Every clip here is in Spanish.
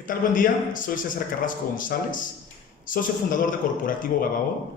¿Qué tal? Buen día, soy César Carrasco González, socio fundador de Corporativo Gabaón,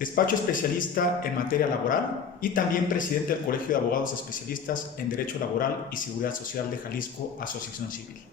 despacho especialista en materia laboral y también presidente del Colegio de Abogados Especialistas en Derecho Laboral y Seguridad Social de Jalisco, Asociación Civil.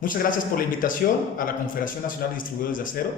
Muchas gracias por la invitación a la Confederación Nacional de Distribuidores de Acero.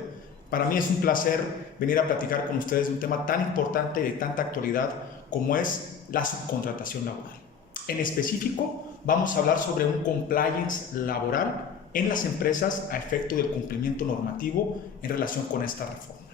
Para mí es un placer venir a platicar con ustedes de un tema tan importante y de tanta actualidad como es la subcontratación laboral. En específico, vamos a hablar sobre un compliance laboral en las empresas a efecto del cumplimiento normativo en relación con esta reforma.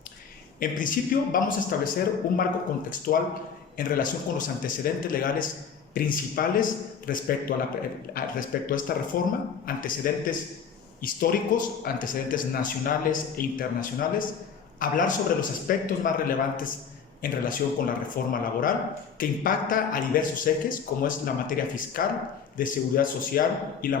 En principio, vamos a establecer un marco contextual en relación con los antecedentes legales principales respecto a esta reforma, antecedentes históricos, antecedentes nacionales e internacionales, hablar sobre los aspectos más relevantes en relación con la reforma laboral que impacta a diversos ejes, como es la materia fiscal, de seguridad social y la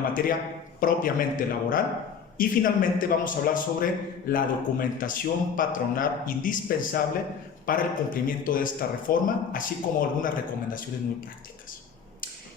materia propiamente laboral. Y finalmente vamos a hablar sobre la documentación patronal indispensable para el cumplimiento de esta reforma, así como algunas recomendaciones muy prácticas.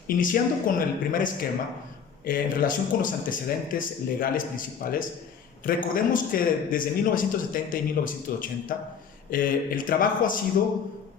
Iniciando con el primer esquema, en relación con los antecedentes legales principales, recordemos que desde 1970 y 1980 el trabajo ha sido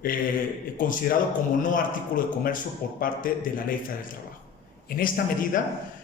considerado como no artículo de comercio por parte de la Ley Federal del Trabajo. En esta medida,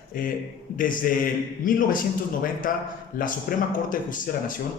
desde 1990, la Suprema Corte de Justicia de la Nación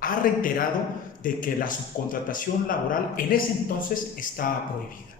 ha reiterado de que la subcontratación laboral en ese entonces estaba prohibida.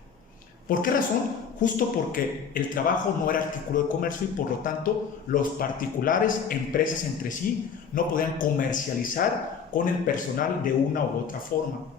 ¿Por qué razón? Justo porque el trabajo no era artículo de comercio y por lo tanto los particulares, empresas entre sí, no podían comercializar con el personal de una u otra forma.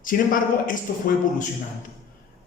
Sin embargo, esto fue evolucionando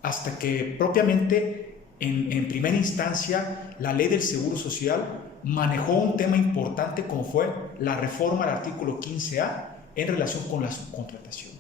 hasta que propiamente en primera instancia la ley del Seguro Social manejó un tema importante como fue la reforma al artículo 15A en relación con la subcontratación.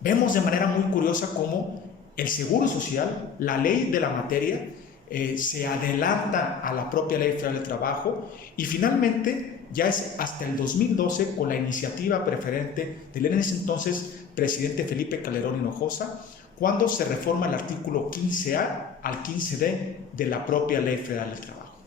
Vemos de manera muy curiosa cómo el Seguro Social, la ley de la materia, se adelanta a la propia Ley Federal del Trabajo y finalmente ya es hasta el 2012 con la iniciativa preferente del en ese entonces presidente Felipe Calderón Hinojosa, cuando se reforma el artículo 15A al 15D de la propia Ley Federal del Trabajo.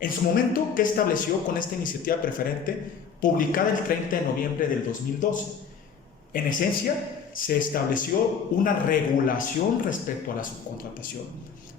En su momento, ¿qué estableció con esta iniciativa preferente publicada el 30 de noviembre del 2012? En esencia, se estableció una regulación respecto a la subcontratación,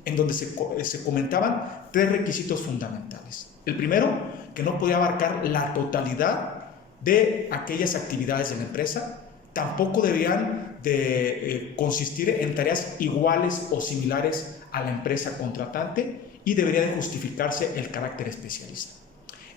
en donde se comentaban tres requisitos fundamentales. El primero, que no podía abarcar la totalidad de aquellas actividades de la empresa, tampoco debían de consistir en tareas iguales o similares a la empresa contratante y debería de justificarse el carácter especialista.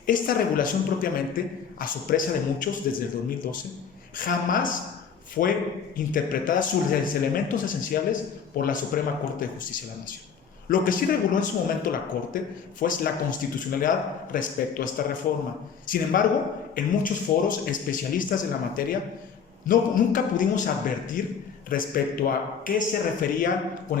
Esta regulación propiamente, a sorpresa de muchos desde el 2012, jamás fue interpretada sus elementos esenciales por la Suprema Corte de Justicia de la Nación. Lo que sí reguló en su momento la Corte fue la constitucionalidad respecto a esta reforma. Sin embargo, en muchos foros especialistas en la materia nunca pudimos advertir respecto a qué se refería con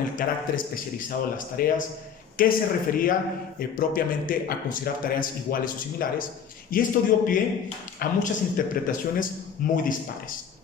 el carácter especializado de las tareas, qué se refería propiamente a considerar tareas iguales o similares, y esto dio pie a muchas interpretaciones muy dispares.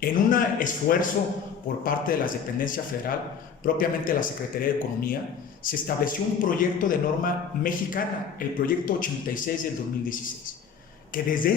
En un esfuerzo por parte de la dependencia federal, propiamente la Secretaría de Economía, se estableció un proyecto de norma mexicana, el proyecto 86 del 2016, que desde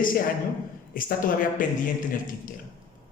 ese año está todavía pendiente en el tintero.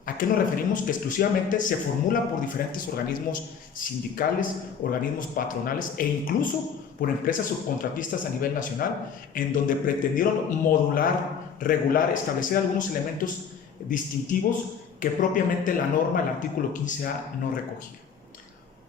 ¿A qué nos referimos? Que exclusivamente se formula por diferentes organismos sindicales, organismos patronales e incluso por empresas subcontratistas a nivel nacional, en donde pretendieron modular, regular, establecer algunos elementos distintivos que propiamente la norma, el artículo 15A, no recogía.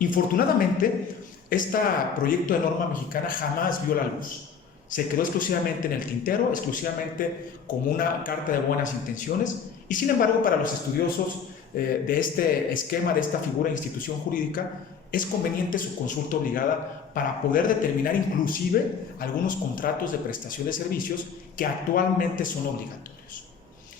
Infortunadamente, este proyecto de norma mexicana jamás vio la luz. Se quedó exclusivamente en el tintero, exclusivamente como una carta de buenas intenciones, y sin embargo para los estudiosos de este esquema, de esta figura de institución jurídica, es conveniente su consulta obligada para poder determinar inclusive algunos contratos de prestación de servicios que actualmente son obligatorios.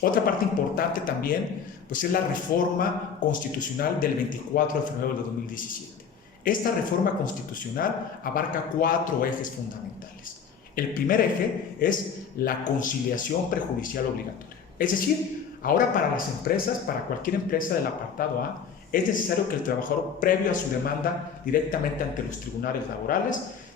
Otra parte importante también pues es la reforma constitucional del 24 de febrero de 2017. Esta reforma constitucional abarca 4 ejes fundamentales. El primer eje es la conciliación prejudicial obligatoria. Es decir, ahora para las empresas, para cualquier empresa del apartado A, es necesario que el trabajador, previo a su demanda directamente ante los tribunales laborales,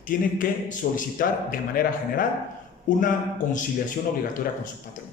tiene que solicitar de manera general una conciliación obligatoria con su patrón.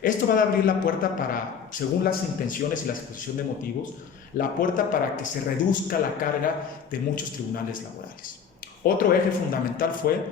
Esto va a abrir la puerta para, según las intenciones y la exposición de motivos, la puerta para que se reduzca la carga de muchos tribunales laborales. Otro eje fundamental fue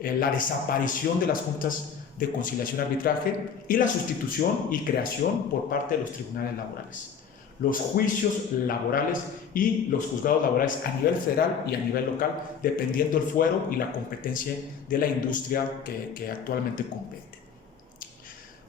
la desaparición de las juntas de conciliación y arbitraje y la sustitución y creación por parte de los tribunales laborales. Los juicios laborales y los juzgados laborales a nivel federal y a nivel local, dependiendo del fuero y la competencia de la industria que actualmente compete.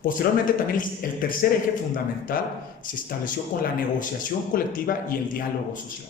Posteriormente, también el tercer eje fundamental se estableció con la negociación colectiva y el diálogo social.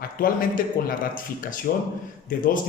Actualmente, con la ratificación de dos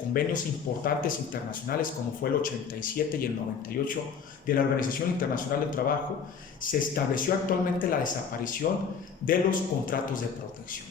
convenios importantes internacionales, como fue el 87 y el 98 de la Organización Internacional del Trabajo, se estableció actualmente la desaparición de los contratos de protección.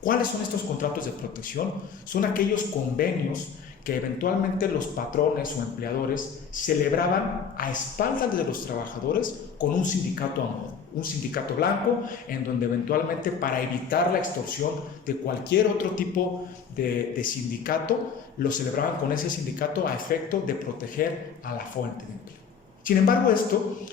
¿Cuáles son estos contratos de protección? Son aquellos convenios que eventualmente los patrones o empleadores celebraban a espaldas de los trabajadores con un sindicato a modo, un sindicato blanco, en donde eventualmente, para evitar la extorsión de cualquier otro tipo de sindicato, lo celebraban con ese sindicato a efecto de proteger a la fuente de empleo. Sin embargo, esto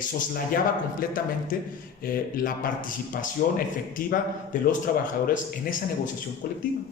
soslayaba completamente la participación efectiva de los trabajadores en esa negociación colectiva.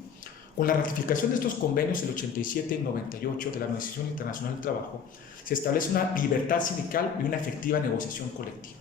Con la ratificación de estos convenios, el 87 y 98 de la Organización Internacional del Trabajo, se establece una libertad sindical y una efectiva negociación colectiva.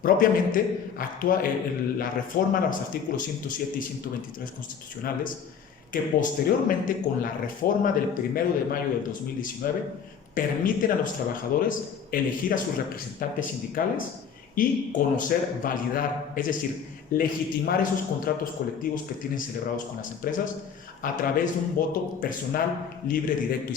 Propiamente, actúa la reforma a los artículos 107 y 123 constitucionales, que posteriormente, con la reforma del 1 de mayo del 2019, permiten a los trabajadores elegir a sus representantes sindicales y conocer, validar, es decir, legitimar esos contratos colectivos que tienen celebrados con las empresas a través de un voto personal, libre, directo y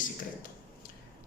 secreto,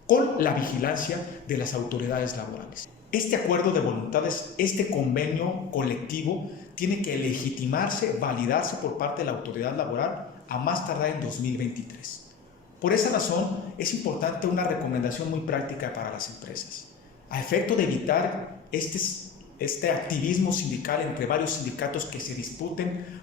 con la vigilancia de las autoridades laborales. Este acuerdo de voluntades, este convenio colectivo, tiene que legitimarse, validarse por parte de la autoridad laboral a más tardar en 2023. Por esa razón, es importante una recomendación muy práctica para las empresas. A efecto de evitar este activismo sindical entre varios sindicatos que se disputen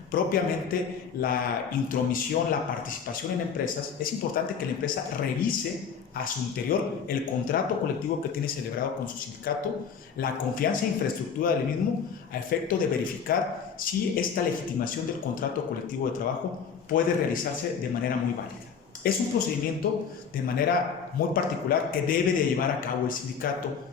propiamente la intromisión, la participación en empresas, es importante que la empresa revise a su interior el contrato colectivo que tiene celebrado con su sindicato, la confianza e infraestructura del mismo, a efecto de verificar si esta legitimación del contrato colectivo de trabajo puede realizarse de manera muy válida. Es un procedimiento de manera muy particular que debe de llevar a cabo el sindicato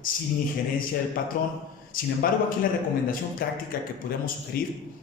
sin injerencia del patrón. Sin embargo, aquí la recomendación práctica que podemos sugerir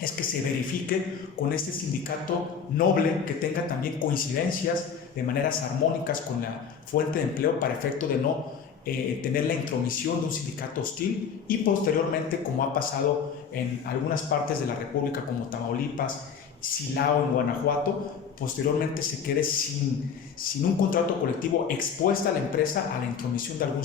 es que se verifique con este sindicato noble, que tenga también coincidencias de maneras armónicas con la fuente de empleo para efecto de no tener la intromisión de un sindicato hostil y posteriormente, como ha pasado en algunas partes de la República como Tamaulipas, Silao en Guanajuato, posteriormente se quede sin un contrato colectivo, expuesta a la empresa a la intromisión de algún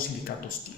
sindicato hostil.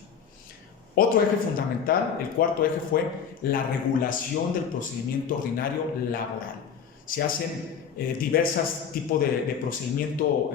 Otro eje fundamental, el cuarto eje, fue la regulación del procedimiento ordinario laboral. Se hacen diversos tipos de procedimiento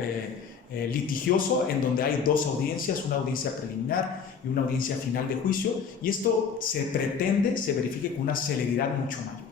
litigioso, en donde hay dos audiencias, una audiencia preliminar y una audiencia final de juicio, y esto se verifique con una celeridad mucho mayor.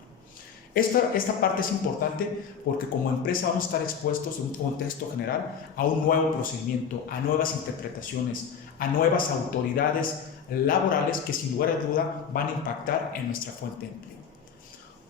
Esta parte es importante porque como empresa vamos a estar expuestos en un contexto general a un nuevo procedimiento, a nuevas interpretaciones, a nuevas autoridades laborales que sin lugar a duda van a impactar en nuestra fuente de empleo.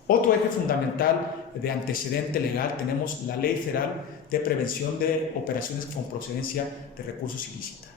Otro eje fundamental de antecedente legal tenemos la Ley Federal de Prevención de Operaciones con Procedencia de Recursos Ilícitos,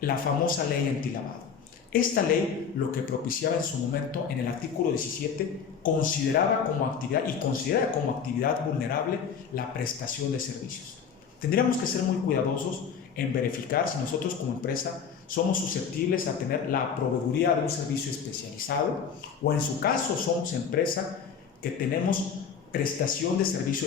la famosa Ley Antilavado. Esta ley lo que propiciaba en su momento, en el artículo 17, consideraba como actividad y considera como actividad vulnerable la prestación de servicios. Tendríamos que ser muy cuidadosos en verificar si nosotros como empresa somos susceptibles a tener la proveeduría de un servicio especializado o en su caso somos empresa que tenemos prestación de servicio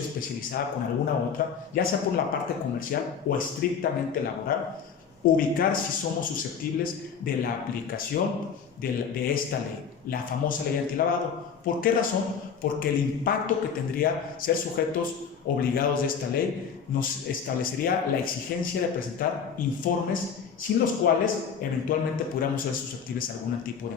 especializada con alguna otra, ya sea por la parte comercial o estrictamente laboral, ubicar si somos susceptibles de la aplicación de esta ley, la famosa ley antilavado. ¿Por qué razón? Porque el impacto que tendría ser sujetos obligados de esta ley nos establecería la exigencia de presentar informes sin los cuales eventualmente pudiéramos ser susceptibles a algún tipo de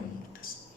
multas.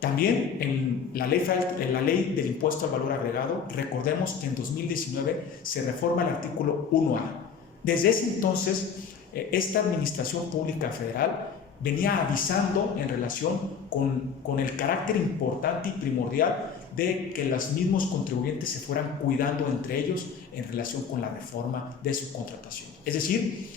También en la ley del impuesto al valor agregado, recordemos que en 2019 se reforma el artículo 1A, Desde ese entonces, esta Administración Pública Federal venía avisando en relación con el carácter importante y primordial de que los mismos contribuyentes se fueran cuidando entre ellos en relación con la reforma de subcontratación. Es decir,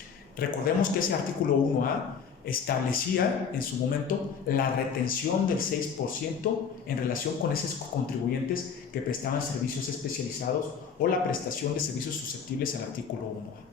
recordemos que ese artículo 1A establecía en su momento la retención del 6% en relación con esos contribuyentes que prestaban servicios especializados o la prestación de servicios susceptibles al artículo 1A.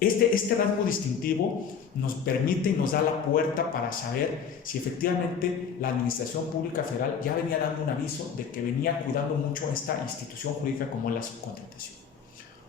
Este rasgo distintivo nos permite y nos da la puerta para saber si efectivamente la Administración Pública Federal ya venía dando un aviso de que venía cuidando mucho esta institución jurídica como es la subcontratación.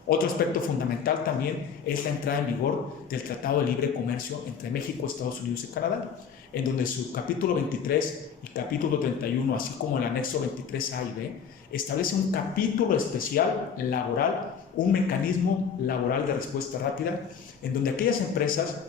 Otro aspecto fundamental también es la entrada en vigor del Tratado de Libre Comercio entre México, Estados Unidos y Canadá, en donde su capítulo 23 y capítulo 31, así como el anexo 23A y B, establece un capítulo especial laboral, un mecanismo laboral de respuesta rápida, en donde aquellas empresas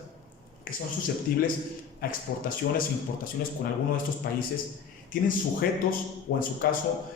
que son susceptibles a exportaciones o importaciones con alguno de estos países tienen sujetos o en su caso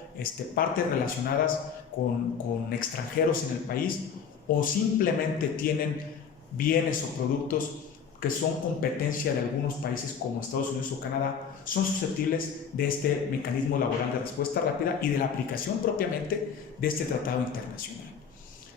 partes relacionadas con extranjeros en el país o simplemente tienen bienes o productos que son competencia de algunos países como Estados Unidos o Canadá, son susceptibles de este mecanismo laboral de respuesta rápida y de la aplicación propiamente de este tratado internacional.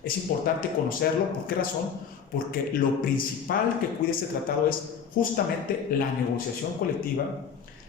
Es importante conocerlo. ¿Por qué razón? Porque lo principal que cuida este tratado es justamente la negociación colectiva,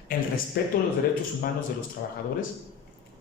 el respeto de los derechos humanos de los trabajadores,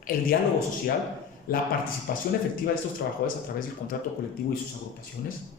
el diálogo social, la participación efectiva de estos trabajadores a través del contrato colectivo y sus agrupaciones.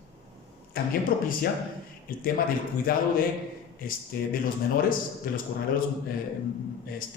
También propicia el tema del cuidado de los menores, de los jornaleros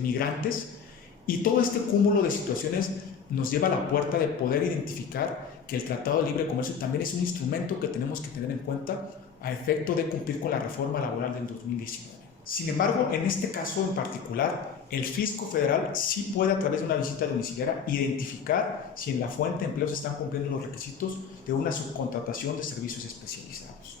migrantes, y todo este cúmulo de situaciones nos lleva a la puerta de poder identificar que el Tratado de Libre Comercio también es un instrumento que tenemos que tener en cuenta a efecto de cumplir con la reforma laboral del 2019. Sin embargo, en este caso en particular, el Fisco Federal sí puede, a través de una visita domiciliaria, identificar si en la fuente de empleo se están cumpliendo los requisitos de una subcontratación de servicios especializados.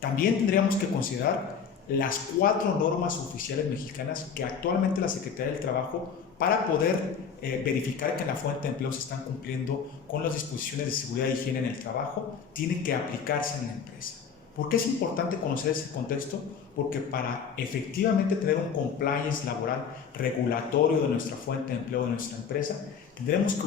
También tendríamos que considerar las 4 normas oficiales mexicanas que actualmente la Secretaría del Trabajo, para poder verificar que en la fuente de empleo se están cumpliendo con las disposiciones de seguridad e higiene en el trabajo, tienen que aplicarse en la empresa. ¿Por qué es importante conocer ese contexto? Porque para efectivamente tener un compliance laboral regulatorio de nuestra fuente de empleo de nuestra empresa, tendremos que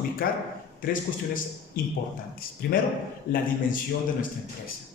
ubicar 3 cuestiones importantes. Primero, la dimensión de nuestra empresa.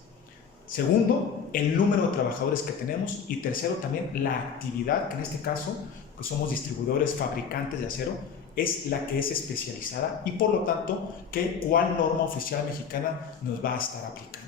Segundo, el número de trabajadores que tenemos. Y tercero, también la actividad, que en este caso, que somos distribuidores, fabricantes de acero, es la que es especializada y por lo tanto, ¿cuál norma oficial mexicana nos va a estar aplicando?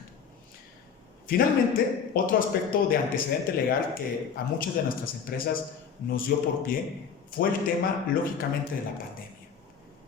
Finalmente, otro aspecto de antecedente legal que a muchas de nuestras empresas nos dio por pie fue el tema, lógicamente, de la pandemia.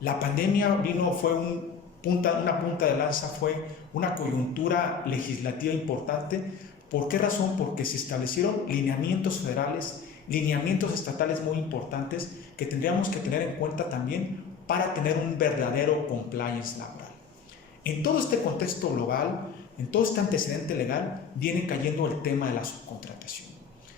La pandemia fue una punta de lanza, fue una coyuntura legislativa importante. ¿Por qué razón? Porque se establecieron lineamientos federales, lineamientos estatales muy importantes que tendríamos que tener en cuenta también para tener un verdadero compliance laboral. En todo este contexto global, en todo este antecedente legal, viene cayendo el tema de la subcontratación.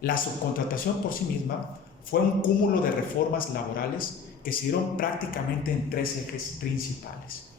La subcontratación por sí misma fue un cúmulo de reformas laborales que se dieron prácticamente en 3 ejes principales: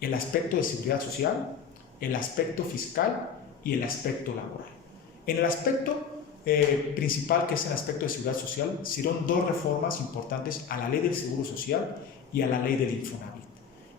el aspecto de seguridad social, el aspecto fiscal y el aspecto laboral. En el aspecto principal, que es el aspecto de seguridad social, se dieron 2 reformas importantes a la Ley del Seguro Social y a la Ley del Infonavit.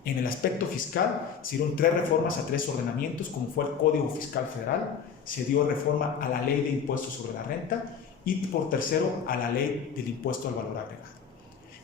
En el aspecto fiscal se dieron 3 reformas a 3 ordenamientos, como fue el Código Fiscal Federal, se dio reforma a la Ley de Impuestos sobre la Renta y por tercero a la Ley del Impuesto al Valor Agregado.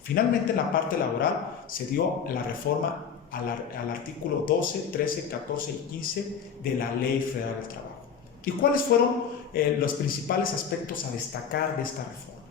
Finalmente, en la parte laboral se dio la reforma al artículo 12, 13, 14 y 15 de la Ley Federal del Trabajo. ¿Y cuáles fueron los principales aspectos a destacar de esta reforma?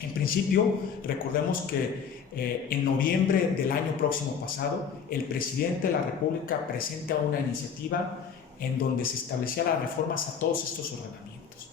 En principio, recordemos que en noviembre del año próximo pasado, el presidente de la República presenta una iniciativa en donde se establecían las reformas a todos estos ordenamientos.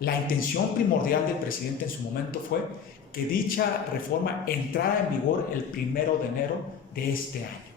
La intención primordial del presidente en su momento fue que dicha reforma entrara en vigor el 1 de enero de este año.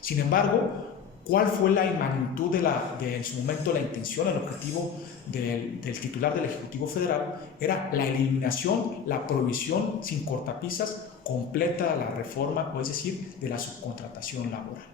Sin embargo, ¿cuál fue la magnitud en su momento la intención, el objetivo del titular del Ejecutivo Federal? Era la eliminación, la prohibición sin cortapisas completa de la reforma, o es decir, de la subcontratación laboral.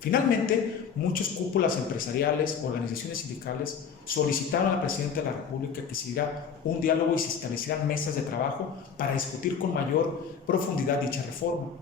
Finalmente, muchas cúpulas empresariales, organizaciones sindicales solicitaron al presidente de la República que se diera un diálogo y se establecieran mesas de trabajo para discutir con mayor profundidad dicha reforma.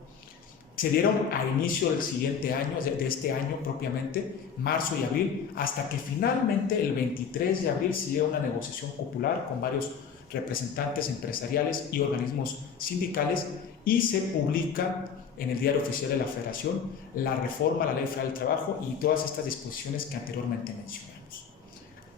Se dieron a inicio del siguiente año, de este año propiamente, marzo y abril, hasta que finalmente el 23 de abril se llega a una negociación cupular con varios representantes empresariales y organismos sindicales y se publica en el Diario Oficial de la Federación la reforma a la Ley Federal del Trabajo y todas estas disposiciones que anteriormente mencionamos.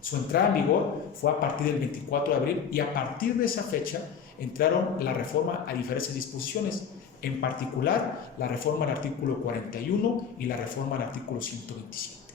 Su entrada en vigor fue a partir del 24 de abril y a partir de esa fecha entraron la reforma a diversas disposiciones, en particular la reforma al artículo 41 y la reforma al artículo 127.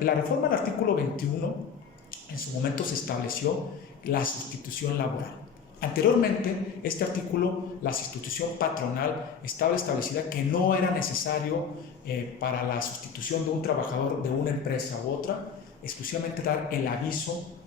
La reforma al artículo 21 en su momento se estableció la sustitución laboral. Anteriormente, este artículo, la sustitución patronal, estaba establecida que no era necesario para la sustitución de un trabajador de una empresa u otra, exclusivamente dar el aviso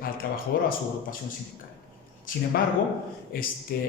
al trabajador o a su agrupación sindical. Sin embargo,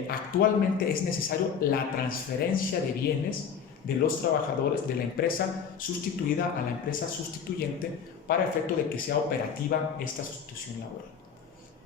actualmente es necesario la transferencia de bienes de los trabajadores de la empresa sustituida a la empresa sustituyente para efecto de que sea operativa esta sustitución laboral.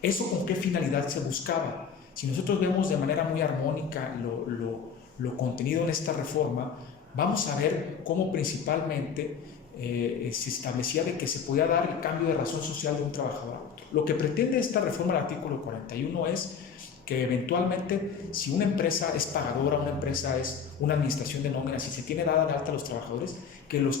¿Eso con qué finalidad se buscaba? Si nosotros vemos de manera muy armónica lo contenido en esta reforma, vamos a ver cómo principalmente se establecía de que se podía dar el cambio de razón social de un trabajador a otro. Lo que pretende esta reforma al artículo 41 es que eventualmente, si una empresa es pagadora, una empresa es una administración de nóminas, si se tiene dada de alta a los trabajadores, que los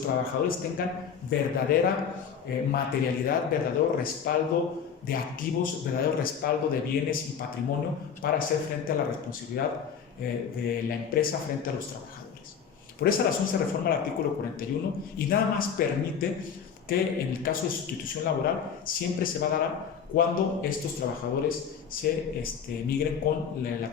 trabajadores tengan verdadera materialidad, verdadero respaldo de activos, verdadero respaldo de bienes y patrimonio para hacer frente a la responsabilidad de la empresa frente a los trabajadores. Por esa razón se reforma el artículo 41 y nada más permite que en el caso de sustitución laboral siempre se va a dar cuando estos trabajadores se migren con la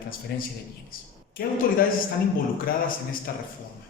transferencia de bienes. ¿Qué autoridades están involucradas en esta reforma?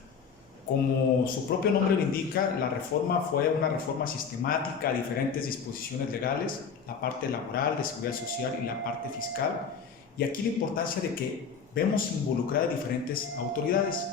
Como su propio nombre lo indica, la reforma fue una reforma sistemática a diferentes disposiciones legales, la parte laboral, de seguridad social y la parte fiscal. Y aquí la importancia de que vemos involucradas diferentes autoridades,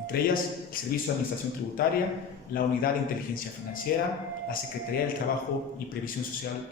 entre ellas el Servicio de Administración Tributaria, la Unidad de Inteligencia Financiera, la Secretaría del Trabajo y Previsión Social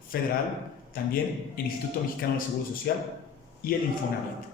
Federal, también el Instituto Mexicano del Seguro Social y el Infonavit.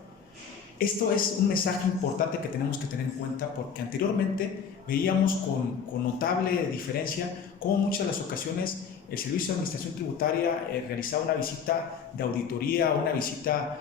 Esto es un mensaje importante que tenemos que tener en cuenta porque anteriormente veíamos con notable diferencia cómo muchas de las ocasiones el Servicio de Administración Tributaria realizaba una visita de auditoría, una visita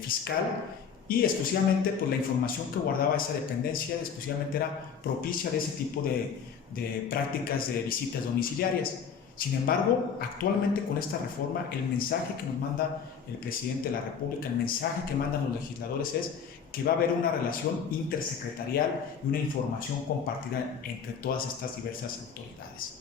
fiscal y exclusivamente pues, la información que guardaba esa dependencia exclusivamente era propicia de ese tipo de prácticas de visitas domiciliarias. Sin embargo, actualmente con esta reforma, el mensaje que nos manda el presidente de la República, el mensaje que mandan los legisladores es que va a haber una relación intersecretarial y una información compartida entre todas estas diversas autoridades.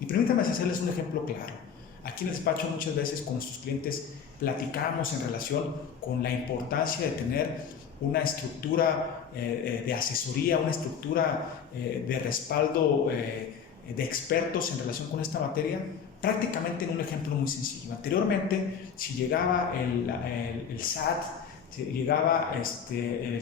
Y permítanme hacerles un ejemplo claro. Aquí en el despacho muchas veces con nuestros clientes platicamos en relación con la importancia de tener una estructura de asesoría, una estructura de respaldo de expertos en relación con esta materia, prácticamente en un ejemplo muy sencillo. Anteriormente, si llegaba el SAT, si llegaba el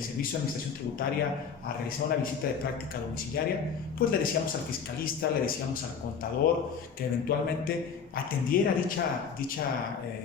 Servicio de Administración Tributaria a realizar una visita de práctica domiciliaria, pues le decíamos al fiscalista, le decíamos al contador que eventualmente atendiera dicha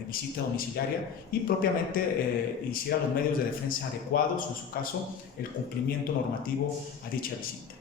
visita domiciliaria y propiamente hiciera los medios de defensa adecuados, o en su caso, el cumplimiento normativo a dicha visita.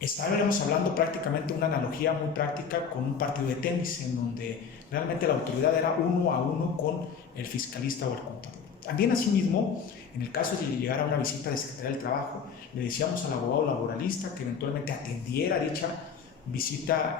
Estaremos hablando prácticamente una analogía muy práctica con un partido de tenis en donde realmente la autoridad era uno a uno con el fiscalista o el contador. También asimismo, en el caso de llegar a una visita de Secretaría del Trabajo, le decíamos al abogado laboralista que eventualmente atendiera dicha visita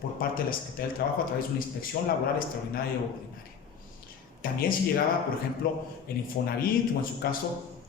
por parte de la Secretaría del Trabajo a través de una inspección laboral extraordinaria o ordinaria. También si llegaba, por ejemplo, el Infonavit o en su caso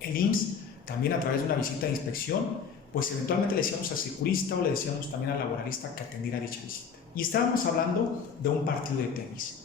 el IMSS, también a través de una visita de inspección, pues eventualmente le decíamos al securista o le decíamos también al laboralista que atendiera dicha visita. Y estábamos hablando de un partido de tenis.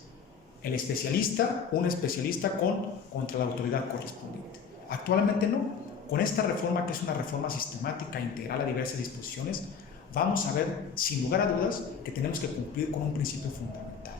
El especialista, un especialista contra la autoridad correspondiente. Actualmente no. Con esta reforma, que es una reforma sistemática, integral a diversas disposiciones, vamos a ver, sin lugar a dudas, que tenemos que cumplir con un principio fundamental.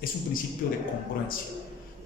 Es un principio de congruencia.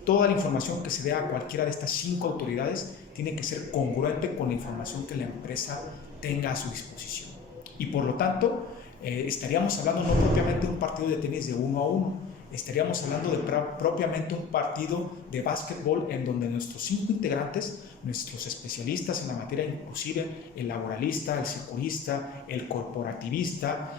toda la información que se dé a cualquiera de estas 5 autoridades tiene que ser congruente con la información que la empresa tenga a su disposición. Y por lo tanto, estaríamos hablando no propiamente de un partido de tenis de 1 a 1, estaríamos hablando de propiamente un partido de básquetbol en donde nuestros 5 integrantes, nuestros especialistas en la materia, inclusive el laboralista, el securista, el corporativista,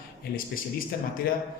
el especialista en materia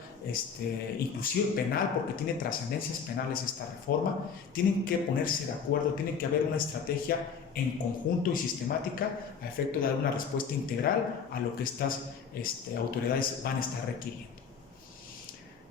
inclusive penal, porque tiene trascendencias penales esta reforma, tienen que ponerse de acuerdo, tiene que haber una estrategia en conjunto y sistemática a efecto de dar una respuesta integral a lo que estas autoridades van a estar requiriendo.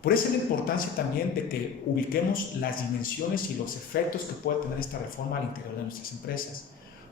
Por eso es la importancia también de que ubiquemos las dimensiones y los efectos que puede tener esta reforma al interior de nuestras empresas.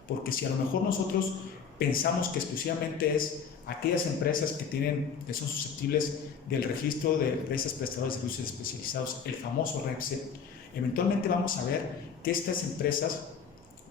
Porque si a lo mejor nosotros pensamos que exclusivamente es aquellas empresas que son susceptibles del registro de empresas prestadoras de servicios especializados, el famoso REPSE, eventualmente vamos a ver que estas empresas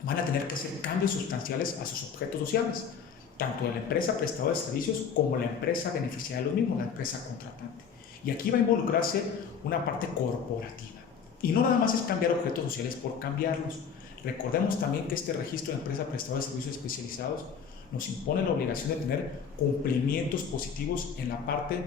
van a tener que hacer cambios sustanciales a sus objetos sociales, tanto de la empresa prestadora de servicios como la empresa beneficiaria de los mismos, la empresa contratante. Y aquí va a involucrarse una parte corporativa. Y no nada más es cambiar objetos sociales por cambiarlos. Recordemos también que este registro de empresa prestadora de servicios especializados nos impone la obligación de tener cumplimientos positivos en la parte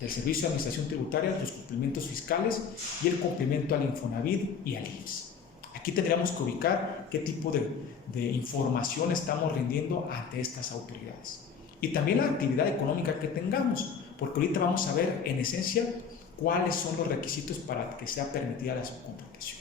del Servicio de Administración Tributaria, los cumplimientos fiscales y el cumplimiento al Infonavit y al IMSS. Aquí tendríamos que ubicar qué tipo de información estamos rindiendo ante estas autoridades. Y también la actividad económica que tengamos, porque ahorita vamos a ver en esencia cuáles son los requisitos para que sea permitida la subcontratación.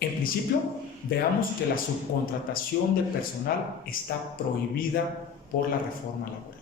En principio, veamos que la subcontratación de personal está prohibida por la reforma laboral,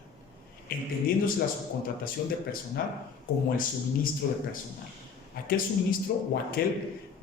entendiéndose la subcontratación de personal como el suministro de personal. Aquel suministro o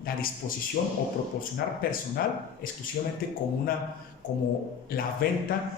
la disposición o proporcionar personal exclusivamente como la venta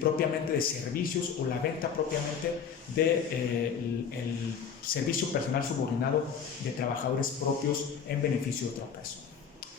propiamente de servicios o la venta propiamente del servicio personal subordinado de trabajadores propios en beneficio de otra persona.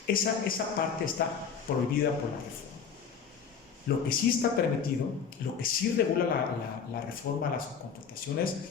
Esa parte está prohibida por la reforma. Lo que sí está permitido, lo que sí regula la reforma a la subcontratación es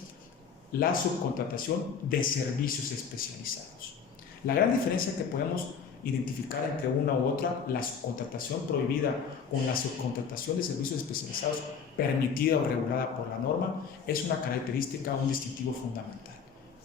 la subcontratación de servicios especializados. La gran diferencia que podemos identificar entre una u otra, la subcontratación prohibida con la subcontratación de servicios especializados permitida o regulada por la norma, es una característica, un distintivo fundamental.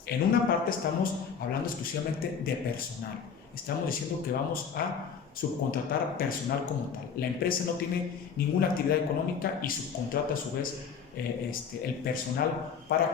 En una parte estamos hablando exclusivamente de personal. Estamos diciendo que vamos a subcontratar personal como tal. La empresa no tiene ninguna actividad económica y subcontrata a su vez el personal para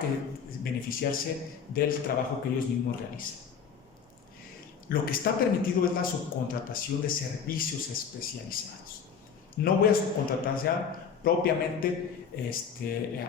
beneficiarse del trabajo que ellos mismos realizan. Lo que está permitido es la subcontratación de servicios especializados. No voy a subcontratar ya propiamente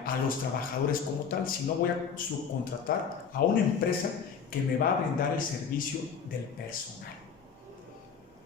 a los trabajadores como tal, sino voy a subcontratar a una empresa que me va a brindar el servicio del personal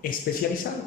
especializado.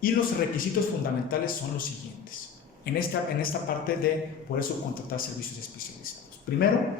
Y los requisitos fundamentales son los siguientes. En esta parte de poder subcontratar servicios especializados. Primero,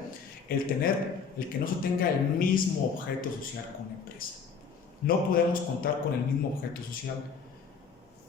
el que no se tenga el mismo objeto social con la empresa. No podemos contar con el mismo objeto social.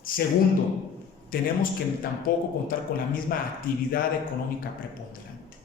Segundo, tenemos que tampoco contar con la misma actividad económica preponderante.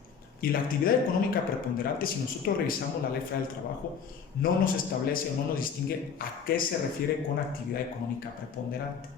Y la actividad económica preponderante, si nosotros revisamos la Ley Federal del Trabajo, no nos establece o no nos distingue a qué se refiere con actividad económica preponderante.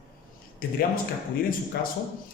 Tendríamos que acudir en su caso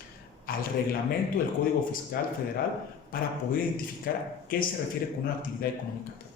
al reglamento del Código Fiscal Federal para poder identificar a qué se refiere con una actividad económica preponderante.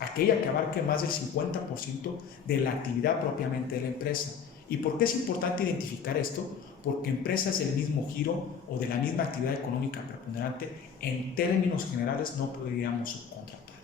Aquella que abarque más del 50% de la actividad propiamente de la empresa. ¿Y por qué es importante identificar esto? Porque empresas del mismo giro o de la misma actividad económica preponderante, en términos generales, no podríamos subcontratar.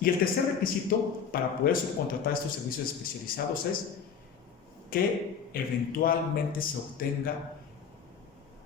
Y el tercer requisito para poder subcontratar estos servicios especializados es que eventualmente se obtenga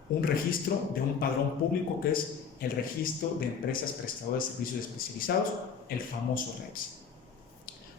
un registro de un padrón público, que es el registro de empresas prestadoras de servicios especializados, el famoso REPSE.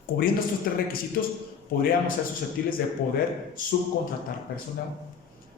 Cubriendo estos tres requisitos, podríamos ser susceptibles de poder subcontratar personal.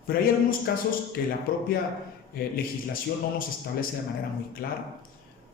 Pero hay algunos casos que la propia legislación no nos establece de manera muy clara.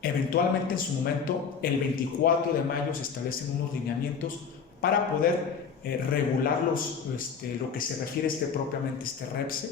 Eventualmente, en su momento, el 24 de mayo se establecen unos lineamientos para poder regular lo que se refiere propiamente a este REPSE.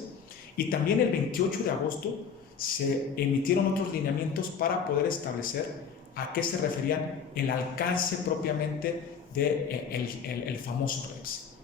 Y también el 28 de agosto se emitieron otros lineamientos para poder establecer a qué se referían el alcance propiamente el famoso REPSE.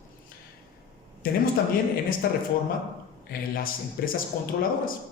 Tenemos también en esta reforma las empresas controladoras.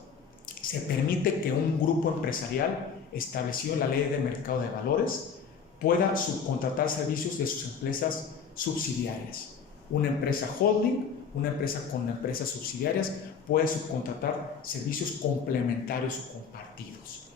Se permite que un grupo empresarial establecido en la Ley de Mercado de Valores pueda subcontratar servicios de sus empresas subsidiarias. Una empresa holding, una empresa con empresas subsidiarias puede subcontratar servicios complementarios o compartidos,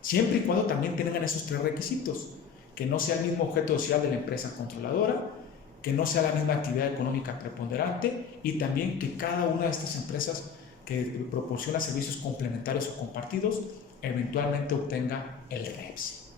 siempre y cuando también tengan esos 3 requisitos: que no sea el mismo objeto social de la empresa controladora, que no sea la misma actividad económica preponderante y también que cada una de estas empresas que proporciona servicios complementarios o compartidos eventualmente obtenga el REPSE.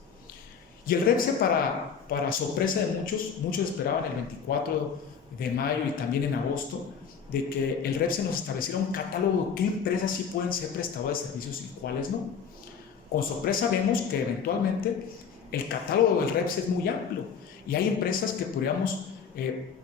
Y el REPSE, para sorpresa de muchos esperaban el 24 de mayo y también en agosto, de que el REPSE nos estableciera un catálogo de qué empresas sí pueden ser prestadoras de servicios y cuáles no. Con sorpresa vemos que eventualmente el catálogo del REPSE es muy amplio y hay empresas que podríamos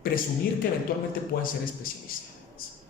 presumir que eventualmente pueden ser especializadas.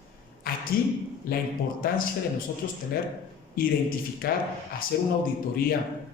Aquí la importancia de nosotros identificar, hacer una auditoría,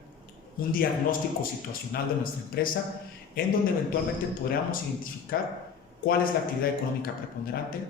un diagnóstico situacional de nuestra empresa, en donde eventualmente podamos identificar cuál es la actividad económica preponderante,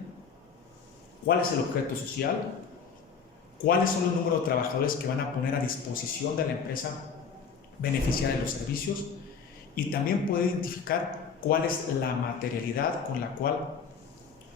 cuál es el objeto social, cuáles son los números de trabajadores que van a poner a disposición de la empresa beneficiaria de los servicios, y también poder identificar cuál es la materialidad con la cual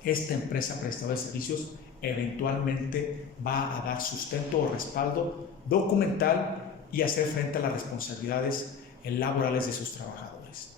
esta empresa prestadora de servicios eventualmente va a dar sustento o respaldo documental y hacer frente a las responsabilidades laborales de sus trabajadores.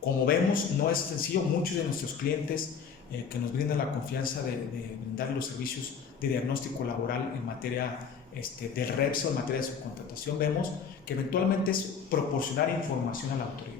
Como vemos, no es sencillo. Muchos de nuestros clientes que nos brindan la confianza de brindar los servicios de diagnóstico laboral en materia del REPSE o en materia de subcontratación, vemos que eventualmente es proporcionar información a la autoridad.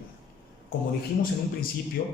Como dijimos en un principio,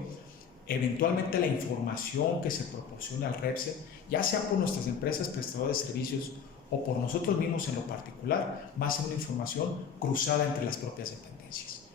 eventualmente la información que se proporciona al REPSE, ya sea por nuestras empresas prestadoras de servicios o por nosotros mismos en lo particular, va a ser una información cruzada entre las propias dependencias.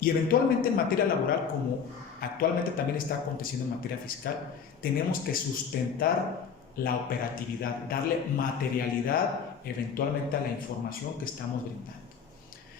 Y eventualmente en materia laboral, como actualmente también está aconteciendo en materia fiscal, tenemos que sustentar la operatividad, darle materialidad eventualmente a la información que estamos brindando.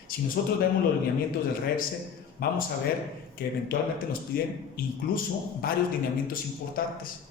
Si nosotros vemos los lineamientos del REPSE, vamos a ver que eventualmente nos piden incluso varios lineamientos importantes.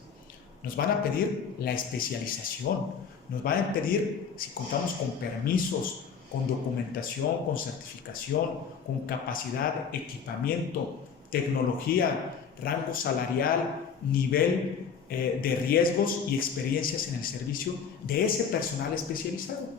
Nos van a pedir la especialización, nos van a pedir si contamos con permisos, con documentación, con certificación, con capacidad, equipamiento, tecnología, rango salarial, nivel de riesgos y experiencias en el servicio de ese personal especializado.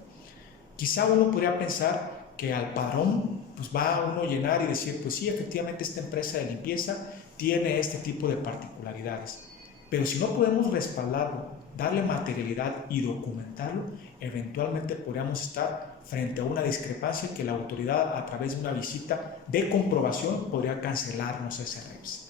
Quizá uno podría pensar que al padrón pues va a uno llenar y decir, pues sí, efectivamente esta empresa de limpieza tiene este tipo de particularidades, pero si no podemos respaldarlo, darle materialidad y documentarlo, eventualmente podríamos estar frente a una discrepancia que la autoridad, a través de una visita de comprobación, podría cancelarnos ese REPSE.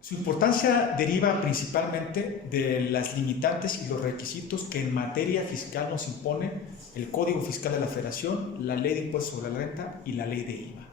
Su importancia deriva principalmente de las limitantes y los requisitos que en materia fiscal nos impone el Código Fiscal de la Federación, la Ley de Impuestos sobre la Renta y la Ley de IVA.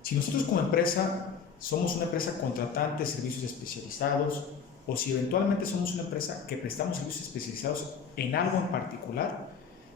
Si nosotros como empresa somos una empresa contratante de servicios especializados, o si eventualmente somos una empresa que prestamos servicios especializados en algo en particular,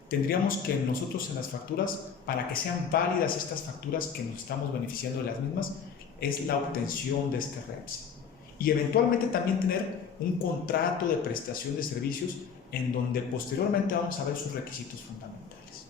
tendríamos que nosotros en las facturas, para que sean válidas estas facturas que nos estamos beneficiando de las mismas, es la obtención de este REPSE. Y eventualmente también tener un contrato de prestación de servicios en donde posteriormente vamos a ver sus requisitos fundamentales.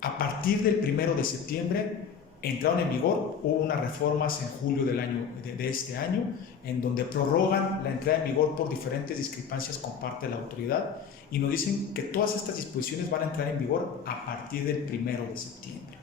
A partir del 1 de septiembre entraron en vigor, hubo unas reformas en julio de este año, en donde prorrogan la entrada en vigor por diferentes discrepancias con parte de la autoridad y nos dicen que todas estas disposiciones van a entrar en vigor a partir del 1 de septiembre.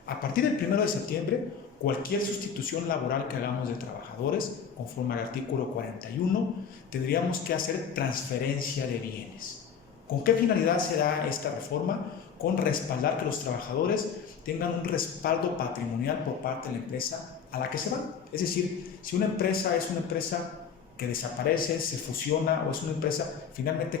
A partir del 1 de septiembre, cualquier sustitución laboral que hagamos de trabajadores, conforme al artículo 41, tendríamos que hacer transferencia de bienes. ¿Con qué finalidad se da esta reforma? Con respaldar que los trabajadores tengan un respaldo patrimonial por parte de la empresa a la que se van. Es decir, si una empresa es una empresa que desaparece, se fusiona, o es una empresa finalmente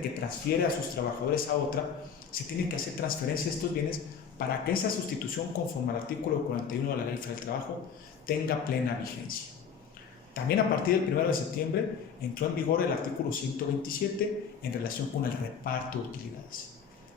que transfiere a sus trabajadores a otra, se tiene que hacer transferencia de estos bienes para que esa sustitución, conforme al artículo 41 de la Ley Federal del Trabajo, tenga plena vigencia. También a partir del 1 de septiembre entró en vigor el artículo 127 en relación con el reparto de utilidades.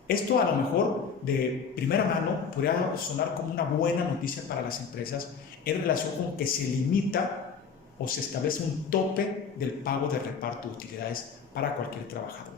Esto a lo mejor de primera mano podría sonar como una buena noticia para las empresas en relación con que se limita o se establece un tope del pago de reparto de utilidades para cualquier trabajador.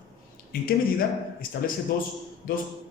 ¿En qué medida? Establece dos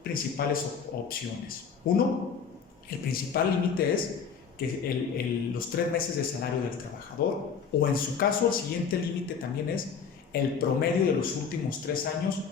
principales opciones. Uno, el principal límite es que los 3 meses de salario del trabajador, o en su caso el siguiente límite también es el promedio de los últimos 3 años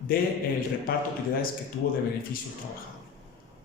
del reparto de utilidades que tuvo de beneficio el trabajador.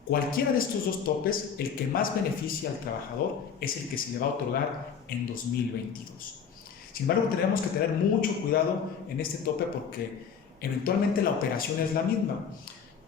Cualquiera de estos dos topes, el que más beneficia al trabajador es el que se le va a otorgar en 2022. Sin embargo, tenemos que tener mucho cuidado en este tope porque eventualmente la operación es la misma.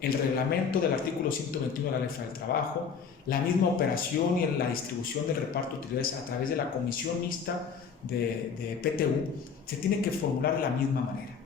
El reglamento del artículo 121 de la Ley Federal del Trabajo, la misma operación y la distribución del reparto de utilidades a través de la comisión mixta de PTU se tiene que formular de la misma manera.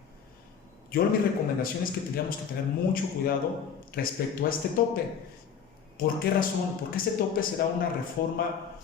Mi recomendación es que tendríamos que tener mucho cuidado respecto a este tope. ¿Por qué razón? Porque este tope será una reforma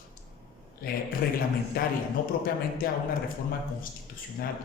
reglamentaria, no propiamente a una reforma constitucional.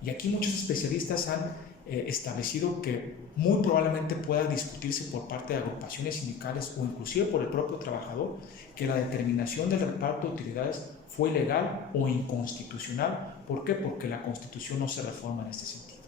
Y aquí muchos especialistas han establecido que muy probablemente pueda discutirse por parte de agrupaciones sindicales o inclusive por el propio trabajador que la determinación del reparto de utilidades fue ilegal o inconstitucional. ¿Por qué? Porque la Constitución no se reforma en este sentido.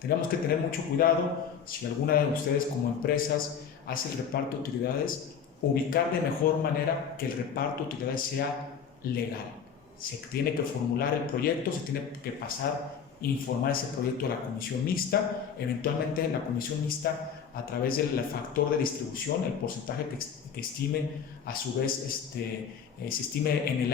Tenemos que tener mucho cuidado si alguna de ustedes como empresas hace el reparto de utilidades, ubicar de mejor manera que el reparto de utilidades sea legal. Se tiene que formular el proyecto, se tiene que pasar, informar ese proyecto a la comisión mixta, eventualmente en la comisión mixta a través del factor de distribución, el porcentaje que estime, a su vez se estime en el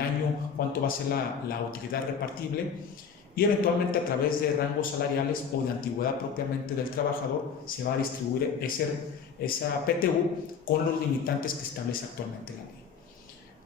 año cuánto va a ser la utilidad repartible, y eventualmente a través de rangos salariales o de antigüedad propiamente del trabajador se va a distribuir esa PTU con los limitantes que establece actualmente la ley.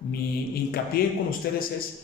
Mi hincapié con ustedes es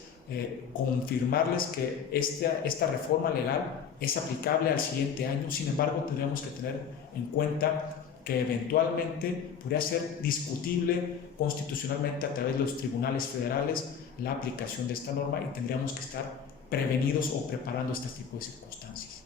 confirmarles que esta reforma legal es aplicable al siguiente año. Sin embargo, tendríamos que tener en cuenta que eventualmente podría ser discutible constitucionalmente a través de los tribunales federales la aplicación de esta norma, y tendríamos que estar prevenidos o preparando este tipo de circunstancias.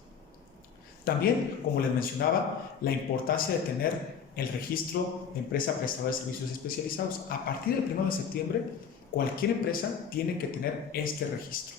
También, como les mencionaba, la importancia de tener el registro de empresa prestadora de servicios especializados. A partir del 1 de septiembre, cualquier empresa tiene que tener este registro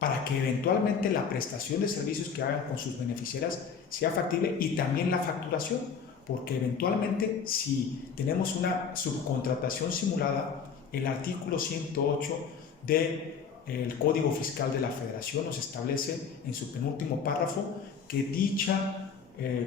para que eventualmente la prestación de servicios que hagan con sus beneficiarias sea factible, y también la facturación, porque eventualmente si tenemos una subcontratación simulada, el artículo 108 del Código Fiscal de la Federación nos establece en su penúltimo párrafo que dicha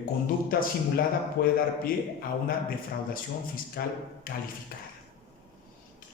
conducta simulada puede dar pie a una defraudación fiscal calificada.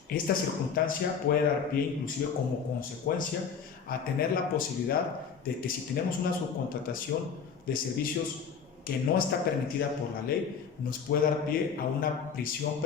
Esta circunstancia puede dar pie inclusive como consecuencia a tener la posibilidad de que si tenemos una subcontratación de servicios que no está permitida por la ley, nos puede dar pie a una prisión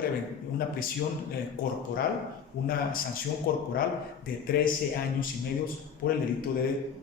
corporal, una sanción corporal de 13 años y medio por el delito de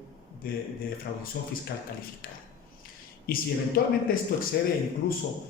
defraudación fiscal calificada. Y si eventualmente esto excede incluso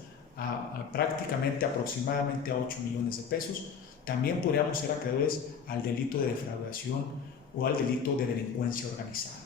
prácticamente aproximadamente a 8 millones de pesos, también podríamos ser acreedores al delito de defraudación o al delito de delincuencia organizada.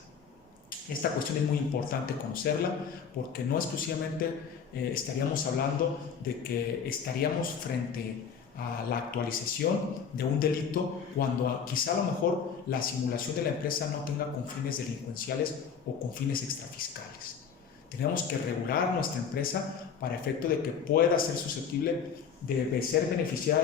Esta cuestión es muy importante conocerla porque no exclusivamente estaríamos hablando de que estaríamos frente a la actualización de un delito cuando quizá a lo mejor la simulación de la empresa no tenga con fines delincuenciales o con fines extrafiscales. Tenemos que regular nuestra empresa para efecto de que pueda ser susceptible de ser beneficiada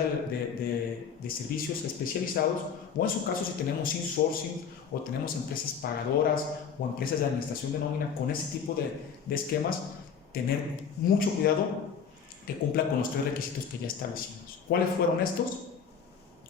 de servicios especializados, o en su caso si tenemos insourcing o tenemos empresas pagadoras o empresas de administración de nómina con ese tipo de esquemas, tener mucho cuidado que cumplan con los 3 requisitos que ya establecimos. ¿Cuáles fueron estos?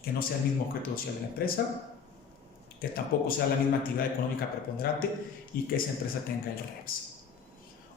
Que no sea el mismo objeto social de la empresa, que tampoco sea la misma actividad económica preponderante y que esa empresa tenga el REPS.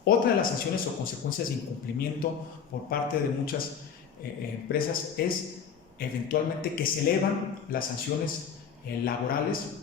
Otra de las sanciones o consecuencias de incumplimiento por parte de muchas empresas es eventualmente que se elevan las sanciones laborales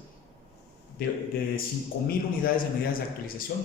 de 5,000 unidades de medidas de actualización,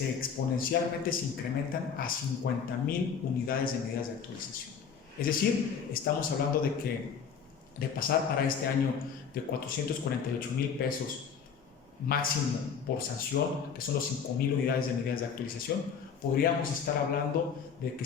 exponencialmente se incrementan a 50,000 unidades de medidas de actualización. Es decir, estamos hablando de pasar para este año de 448,000 pesos máximo por sanción, que son los 5,000 unidades de medidas de actualización, podríamos estar hablando de que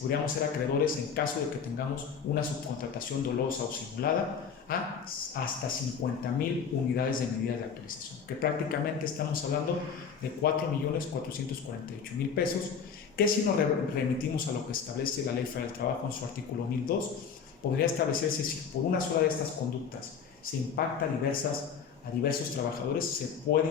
podríamos ser acreedores en caso de que tengamos una subcontratación dolosa o simulada a hasta 50,000 unidades de medida de actualización, que prácticamente estamos hablando de 4,448,000 pesos, que si nos remitimos a lo que establece la Ley Federal del Trabajo en su artículo 1002, podría establecerse si por una sola de estas conductas se impacta a diversos trabajadores, se puede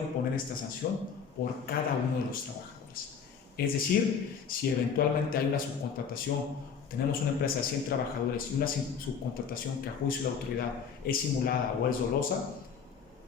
imponer esta sanción por cada uno de los trabajadores. Es decir, si eventualmente hay una subcontratación, tenemos una empresa de 100 trabajadores y una subcontratación que a juicio de la autoridad es simulada o es dolosa,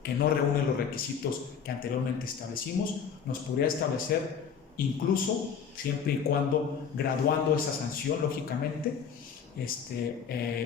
que no reúne los requisitos que anteriormente establecimos, nos podría establecer incluso, siempre y cuando graduando esa sanción, lógicamente,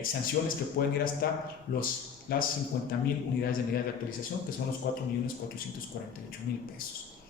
sanciones que pueden ir hasta las 50,000 unidades de medida de actualización, que son los 4,448,000 pesos.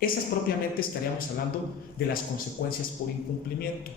Esas propiamente estaríamos hablando de las consecuencias por incumplimiento.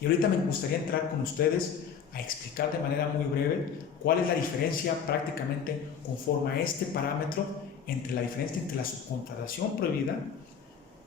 Y ahorita me gustaría entrar con ustedes a explicar de manera muy breve cuál es la diferencia prácticamente conforme a este parámetro entre la diferencia entre la subcontratación prohibida,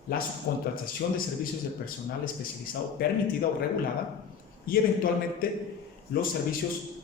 la subcontratación de servicios de personal especializado permitida o regulada y eventualmente los servicios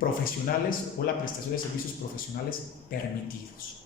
profesionales o la prestación de servicios profesionales permitidos.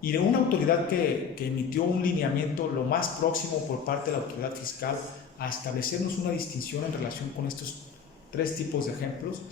Y de una autoridad que emitió un lineamiento lo más próximo por parte de la autoridad fiscal a establecernos una distinción en relación con estos tres tipos de ejemplos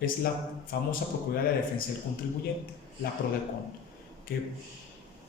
es la famosa Procuraduría de Defensa del Contribuyente, la PRODECON, que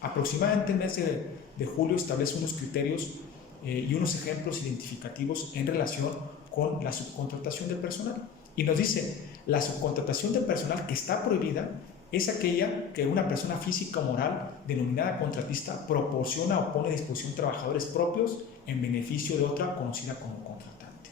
aproximadamente en el mes de julio establece unos criterios y unos ejemplos identificativos en relación con la subcontratación del personal. Y nos dice, la subcontratación del personal que está prohibida es aquella que una persona física o moral denominada contratista proporciona o pone a disposición trabajadores propios en beneficio de otra conocida como contratante.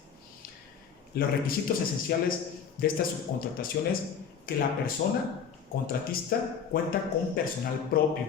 Los requisitos esenciales de esta subcontratación es que la persona contratista cuenta con personal propio.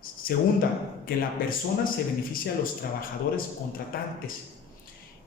Segunda, que la persona se beneficia a los trabajadores contratantes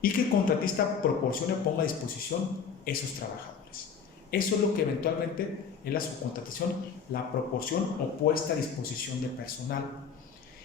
y que el contratista proporcione o ponga a disposición esos trabajadores. Eso es lo que eventualmente es la subcontratación, la proporción o puesta a disposición de personal.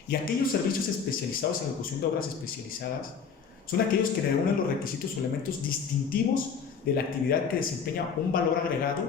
Y aquellos servicios especializados en ejecución de obras especializadas son aquellos que reúnen los requisitos o elementos distintivos de la actividad que desempeña un valor agregado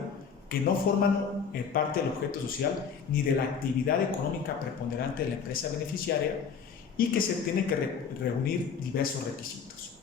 que no forman parte del objeto social ni de la actividad económica preponderante de la empresa beneficiaria y que se tiene que reunir diversos requisitos.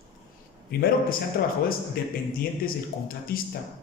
Primero, que sean trabajadores dependientes del contratista,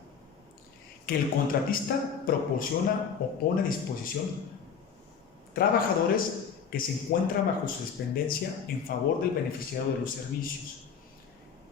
que el contratista proporciona o pone a disposición trabajadores que se encuentran bajo su dependencia en favor del beneficiario de los servicios.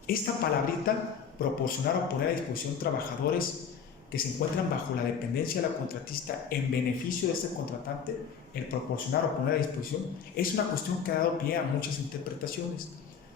Esta palabrita, proporcionar o poner a disposición trabajadores que se encuentran bajo la dependencia de la contratista en beneficio de este contratante, el proporcionar o poner a disposición, es una cuestión que ha dado pie a muchas interpretaciones.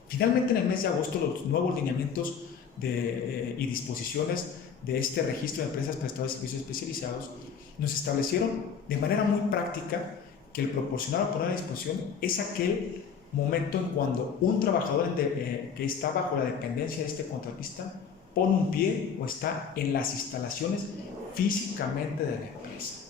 Finalmente, en el mes de agosto, los nuevos lineamientos y disposiciones de este registro de empresas prestadoras de servicios especializados nos establecieron de manera muy práctica que el proporcionar o poner a disposición es aquel momento en cuando un trabajador que está bajo la dependencia de este contratista pone un pie o está en las instalaciones físicamente de la empresa.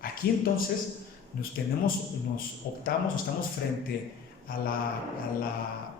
Aquí entonces estamos frente al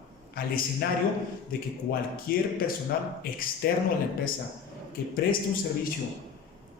escenario de que cualquier personal externo a la empresa que preste un servicio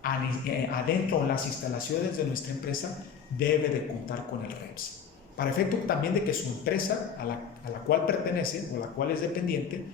adentro en las instalaciones de nuestra empresa debe de contar con el REMS. Para efecto también de que su empresa a la cual pertenece o la cual es dependiente,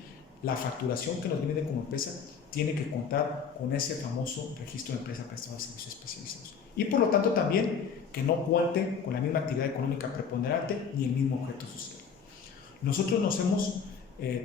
la facturación que nos viene como empresa tiene que contar con ese famoso registro de empresa prestadora de servicios especializados. Y por lo tanto también que no cuente con la misma actividad económica preponderante ni el mismo objeto social. Nosotros nos hemos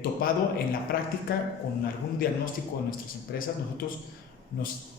topado en la práctica con algún diagnóstico de nuestras empresas. Nosotros nos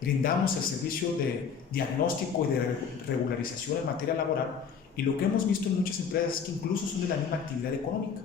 brindamos el servicio de diagnóstico y de regularización en materia laboral, y lo que hemos visto en muchas empresas es que incluso son de la misma actividad económica.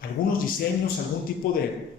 Algunos diseños, algún tipo de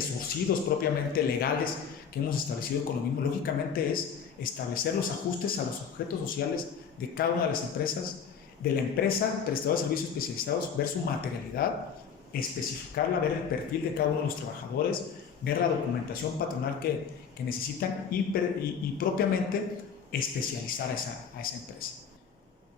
surcidos propiamente legales que hemos establecido con lo mismo, lógicamente es establecer los ajustes a los objetos sociales de cada una de las empresas, de la empresa prestadora de servicios especializados, ver su materialidad, especificarla, ver el perfil de cada uno de los trabajadores, ver la documentación patronal que necesitan y propiamente especializar a esa empresa.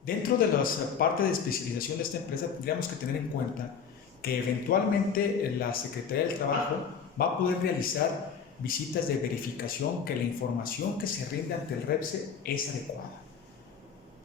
Dentro de la parte de especialización de esta empresa tendríamos que tener en cuenta que eventualmente la Secretaría del Trabajo va a poder realizar visitas de verificación que la información que se rinde ante el REPSE es adecuada.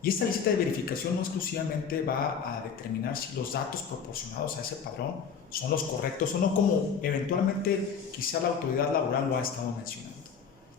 Y esta visita de verificación no exclusivamente va a determinar si los datos proporcionados a ese padrón son los correctos o no, como eventualmente quizá la autoridad laboral lo ha estado mencionando.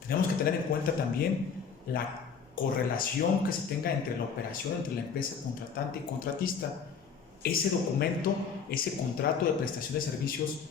Tenemos que tener en cuenta también la correlación que se tenga entre la operación entre la empresa contratante y contratista. Ese documento, ese contrato de prestación de servicios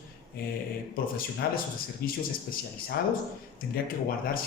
profesionales o de servicios especializados tendría que guardar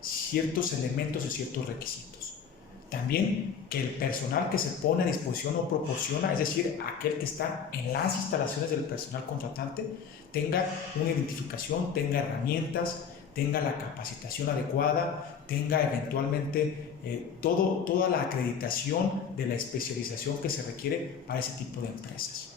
ciertos elementos y ciertos requisitos. También que el personal que se pone a disposición o proporciona, es decir, aquel que está en las instalaciones del personal contratante, tenga una identificación, tenga herramientas, tenga la capacitación adecuada, tenga eventualmente toda la acreditación de la especialización que se requiere para ese tipo de empresas.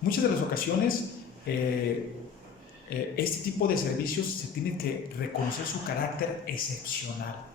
Muchas de las ocasiones este tipo de servicios se tiene que reconocer su carácter excepcional.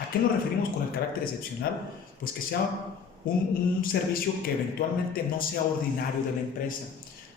¿A qué nos referimos con el carácter excepcional? Pues que sea un servicio que eventualmente no sea ordinario de la empresa.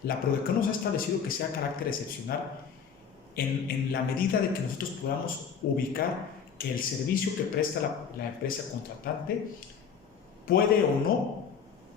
La PRODECON nos ha establecido que sea carácter excepcional en la medida de que nosotros podamos ubicar que el servicio que presta la empresa contratante puede o no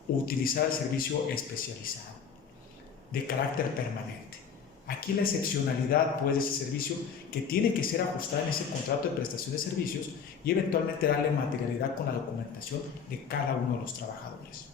utilizar el servicio especializado de carácter permanente. Aquí la excepcionalidad pues, de ese servicio que tiene que ser ajustada en ese contrato de prestación de servicios y eventualmente darle materialidad con la documentación de cada uno de los trabajadores.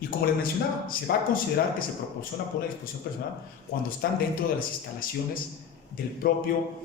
Y como les mencionaba, se va a considerar que se proporciona por una disposición personal cuando están dentro de las instalaciones del propio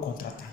contratante.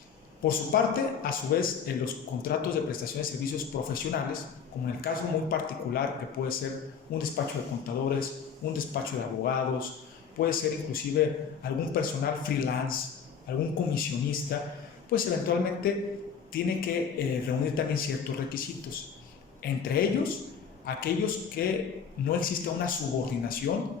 Por su parte, a su vez, en los contratos de prestación de servicios profesionales, como en el caso muy particular que puede ser un despacho de contadores, un despacho de abogados, puede ser inclusive algún personal freelance, algún comisionista, pues eventualmente tiene que reunir también ciertos requisitos. Entre ellos, aquellos que no exista una subordinación,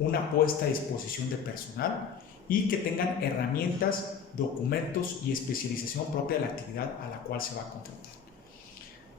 una puesta a disposición de personal y que tengan herramientas, documentos y especialización propia de la actividad a la cual se va a contratar.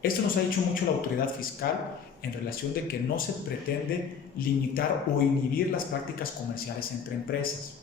Esto nos ha dicho mucho la autoridad fiscal en relación de que no se pretende limitar o inhibir las prácticas comerciales entre empresas.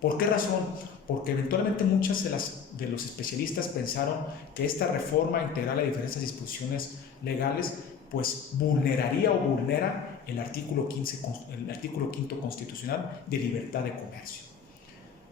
¿Por qué razón? Porque eventualmente muchos de los especialistas pensaron que esta reforma integral a diferentes disposiciones legales pues vulneraría o vulnera el artículo 5 constitucional de libertad de comercio.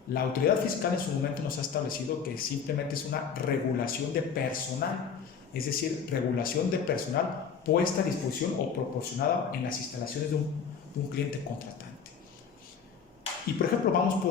La autoridad fiscal en su momento nos ha establecido que simplemente es una regulación de personal, es decir, regulación de personal puesta a disposición o proporcionada en las instalaciones de un cliente contratante. Y por ejemplo, vamos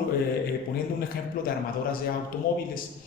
poniendo un ejemplo de armadoras de automóviles.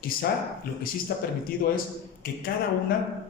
Quizá lo que sí está permitido es que cada una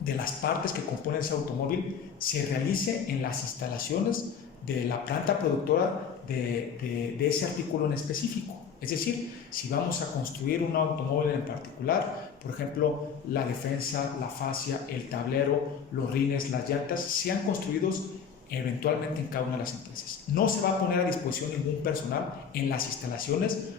de las partes que componen ese automóvil se realice en las instalaciones de la planta productora de ese artículo en específico. Es decir, si vamos a construir un automóvil en particular, por ejemplo, la defensa, la fascia, el tablero, los rines, las llantas, sean construidos eventualmente en cada una de las empresas. No se va a poner a disposición ningún personal en las instalaciones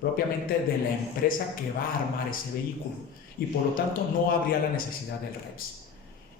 propiamente de la empresa que va a armar ese vehículo y por lo tanto no habría la necesidad del REPS.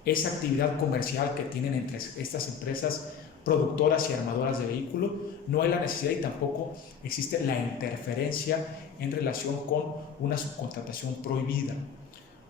Esa actividad comercial que tienen entre estas empresas productoras y armadoras de vehículos, no hay la necesidad y tampoco existe la interferencia en relación con una subcontratación prohibida.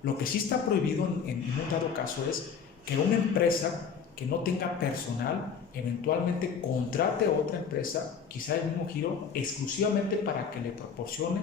Lo que sí está prohibido en un dado caso es que una empresa que no tenga personal eventualmente contrate a otra empresa, quizá el mismo giro, exclusivamente para que le proporcione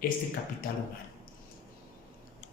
este capital humano.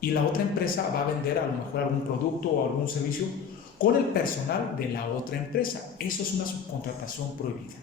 Y la otra empresa va a vender a lo mejor algún producto o algún servicio con el personal de la otra empresa. Eso es una subcontratación prohibida.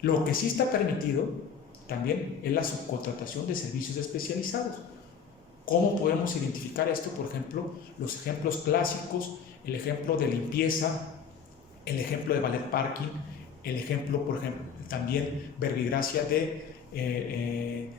Lo que sí está permitido también es la subcontratación de servicios especializados. ¿Cómo podemos identificar esto? Por ejemplo, los ejemplos clásicos, el ejemplo de limpieza, el ejemplo de valet parking, el ejemplo, por ejemplo, también verbigracia de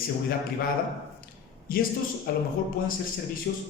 seguridad privada. Y estos a lo mejor pueden ser servicios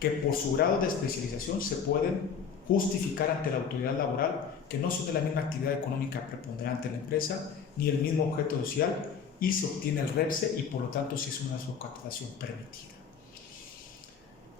que por su grado de especialización se pueden justificar ante la autoridad laboral, que no son de la misma actividad económica preponderante de la empresa, ni el mismo objeto social, y se obtiene el REPSE y por lo tanto sí es una subcontratación permitida.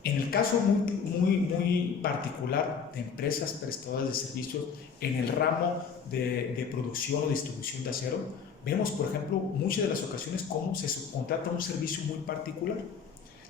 En el caso muy particular de empresas prestadoras de servicios en el ramo de producción o distribución de acero, vemos, por ejemplo, muchas de las ocasiones cómo se subcontrata un servicio muy particular.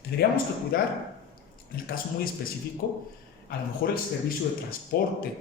Tendríamos que cuidar, en el caso muy específico, a lo mejor el servicio de transporte,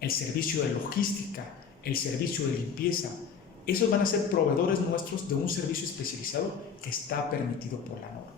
el servicio de logística, el servicio de limpieza. Esos van a ser proveedores nuestros de un servicio especializado que está permitido por la norma.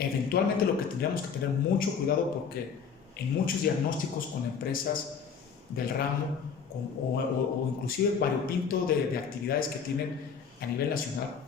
Eventualmente lo que tendríamos que tener mucho cuidado, porque en muchos diagnósticos con empresas del ramo o inclusive variopinto de actividades que tienen a nivel nacional,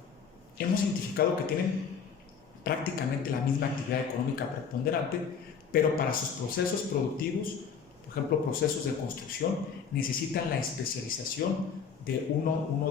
hemos identificado que tienen prácticamente la misma actividad económica preponderante, pero para sus procesos productivos, por ejemplo procesos de construcción, necesitan la especialización de uno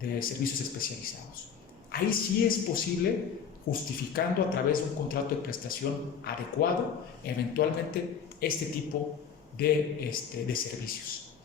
de servicios especializados. Ahí sí es posible, justificando a través de un contrato de prestación adecuado, eventualmente este tipo de servicios.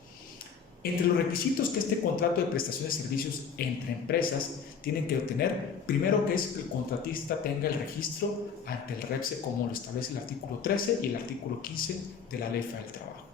Entre los requisitos que este contrato de prestación de servicios entre empresas tienen que obtener, primero que es que el contratista tenga el registro ante el REPSE, como lo establece el artículo 13 y el artículo 15 de la Ley Federal del Trabajo.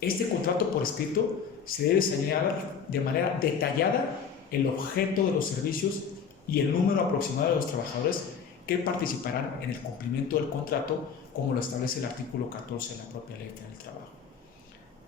Este contrato por escrito se debe señalar de manera detallada el objeto de los servicios y el número aproximado de los trabajadores que participarán en el cumplimiento del contrato, como lo establece el artículo 14 de la propia Ley Federal del Trabajo.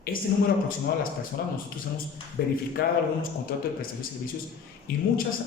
Este número aproximado de las personas, nosotros hemos verificado algunos contratos de prestación de servicios y muchas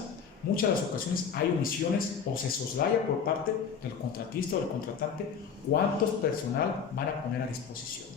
de las ocasiones hay omisiones o se soslaya por parte del contratista o del contratante cuántos personal van a poner a disposición.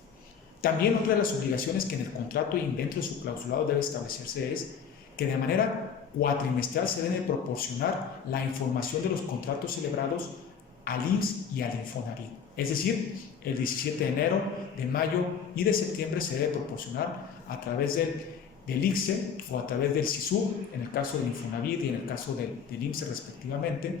También otra de las obligaciones que en el contrato y dentro de su clausulado debe establecerse es que de manera cuatrimestral se debe proporcionar la información de los contratos celebrados al IMSS y al Infonavit. Es decir, el 17 de enero, de mayo y de septiembre se debe proporcionar a través del ICSE o a través del SISUR, en el caso del Infonavit y en el caso del IMSS respectivamente,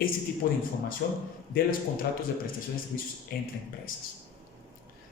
este tipo de información de los contratos de prestación de servicios entre empresas.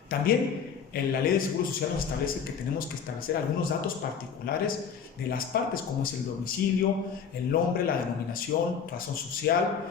También en la Ley de Seguro Social nos establece que tenemos que establecer algunos datos particulares de las partes, como es el domicilio, el nombre, la denominación, razón social,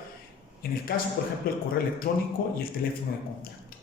en el caso, por ejemplo, el correo electrónico y el teléfono de contacto.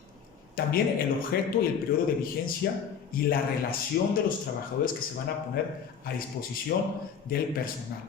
También el objeto y el periodo de vigencia y la relación de los trabajadores que se van a poner a disposición del personal,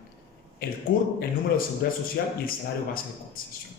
el CURP, el número de seguridad social y el salario base de cotización.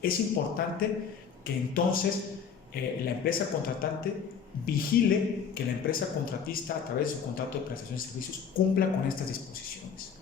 Es importante que entonces la empresa contratante vigile que la empresa contratista, a través de su contrato de prestación de servicios, cumpla con estas disposiciones.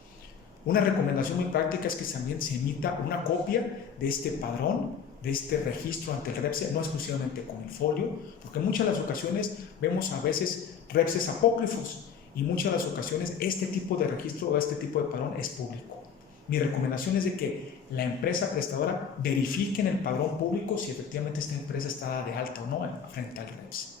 Una recomendación muy práctica es que también se emita una copia de este padrón, de este registro ante el REPSE, no exclusivamente con el folio, porque en muchas de las ocasiones vemos a veces REPSEs apócrifos y muchas de las ocasiones este tipo de registro o este tipo de padrón es público. Mi recomendación es de que la empresa prestadora verifique en el padrón público si efectivamente esta empresa está de alta o no frente al REPSE.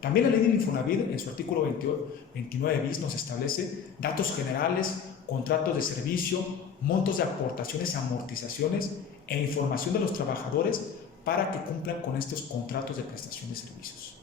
También la ley del Infonavit, en su artículo 29 bis, nos establece datos generales, contratos de servicio, montos de aportaciones, amortizaciones e información de los trabajadores para que cumplan con estos contratos de prestación de servicios.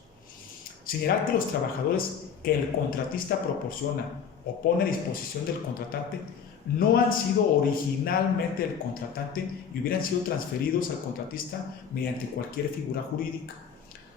Señalar que los trabajadores que el contratista proporciona o pone a disposición del contratante no han sido originalmente del contratante y hubieran sido transferidos al contratista mediante cualquier figura jurídica.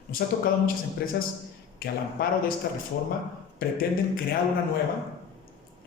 Nos ha tocado muchas empresas que al amparo de esta reforma pretenden crear una nueva,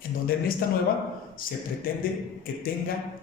en donde en esta nueva se pretende que tengan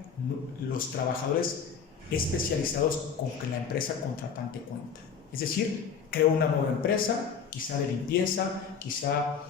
los trabajadores especializados con que la empresa contratante cuenta. Es decir, creo una nueva empresa, quizá de limpieza, quizá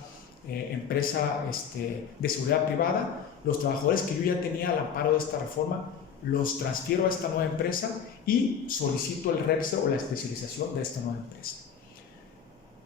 empresa de seguridad privada. Los trabajadores que yo ya tenía al amparo de esta reforma los transfiero a esta nueva empresa y solicito el REPSE o la especialización de esta nueva empresa.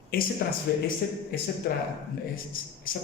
Esa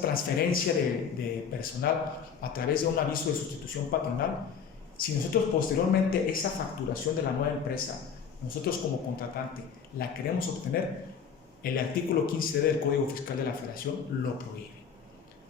transferencia de personal a través de un aviso de sustitución patronal, si nosotros posteriormente esa facturación de la nueva empresa, nosotros como contratante la queremos obtener, el artículo 15 del Código Fiscal de la Federación lo prohíbe.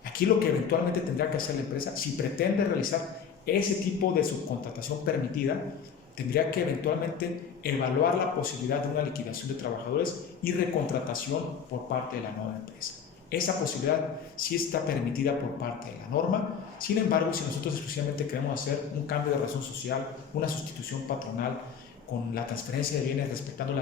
Aquí lo que eventualmente tendrá que hacer la empresa, si pretende realizar ese tipo de subcontratación permitida, tendría que eventualmente evaluar la posibilidad de una liquidación de trabajadores y recontratación por parte de la nueva empresa. Esa posibilidad sí está permitida por parte de la norma. Sin embargo, si nosotros exclusivamente queremos hacer un cambio de razón social, una sustitución patronal con la transferencia de bienes respetando la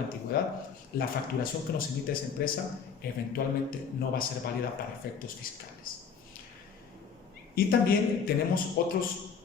antigüedad, la facturación que nos emite esa empresa eventualmente no va a ser válida para efectos fiscales. Y también tenemos otros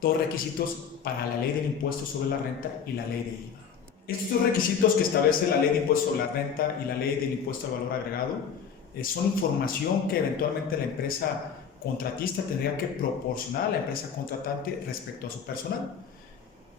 dos requisitos para la ley del impuesto sobre la renta y la ley de IVA. Estos dos requisitos que establece la ley de impuesto sobre la renta y la ley del impuesto al valor agregado son información que eventualmente la empresa contratista tendría que proporcionar a la empresa contratante respecto a su personal.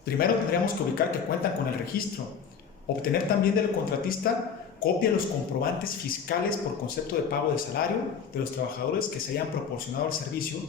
Primero tendríamos que ubicar que cuentan con el registro, obtener también del contratista copia de los comprobantes fiscales por concepto de pago de salario de los trabajadores que se hayan proporcionado al servicio,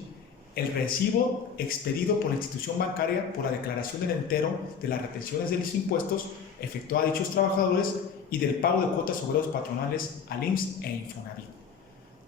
el recibo expedido por la institución bancaria por la declaración en entero de las retenciones de los impuestos efectuadas a dichos trabajadores y del pago de cuotas sobre los patronales al IMSS e Infonavit.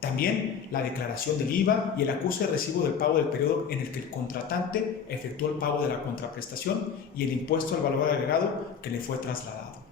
También la declaración del IVA y el acuse de recibo del pago del periodo en el que el contratante efectuó el pago de la contraprestación y el impuesto al valor agregado que le fue trasladado.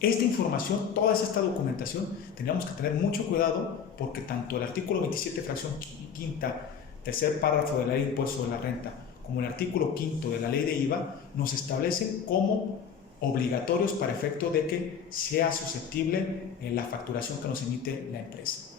Esta información, toda esta documentación, tenemos que tener mucho cuidado porque tanto el artículo 27, fracción quinta, tercer párrafo de la ley de impuesto de la renta, como el artículo quinto de la ley de IVA, nos establecen como obligatorios para efecto de que sea susceptible la facturación que nos emite la empresa.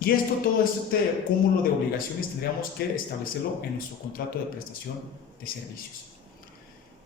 Y todo este cúmulo de obligaciones tendríamos que establecerlo en nuestro contrato de prestación de servicios.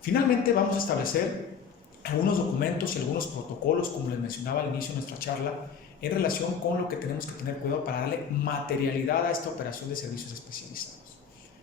Finalmente vamos a establecer algunos documentos y algunos protocolos, como les mencionaba al inicio de nuestra charla, en relación con lo que tenemos que tener cuidado para darle materialidad a esta operación de servicios especializados.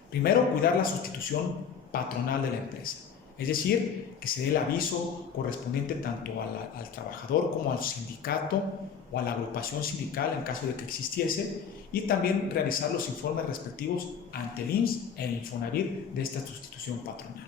Primero, cuidar la sustitución patronal de la empresa. Es decir, que se dé el aviso correspondiente tanto al trabajador como al sindicato o a la agrupación sindical en caso de que existiese, y también realizar los informes respectivos ante el IMSS e Infonavit de esta sustitución patronal.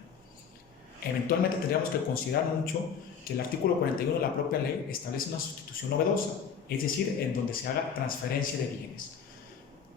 Eventualmente tendríamos que considerar mucho que el artículo 41 de la propia ley establece una sustitución novedosa, es decir, en donde se haga transferencia de bienes.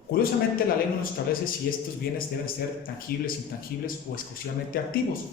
Curiosamente, la ley no nos establece si estos bienes deben ser tangibles, intangibles o exclusivamente activos.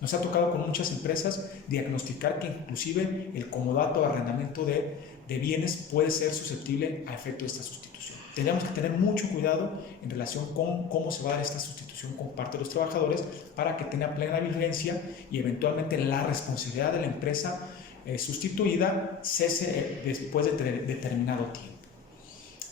Nos ha tocado con muchas empresas diagnosticar que inclusive el comodato o arrendamiento de bienes puede ser susceptible a efecto de esta sustitución. Tendríamos que tener mucho cuidado en relación con cómo se va a dar esta sustitución con parte de los trabajadores para que tenga plena vigencia y eventualmente la responsabilidad de la empresa sustituida cese después de determinado tiempo.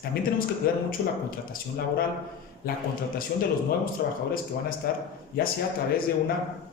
También tenemos que cuidar mucho la contratación laboral, la contratación de los nuevos trabajadores que van a estar ya sea a través de una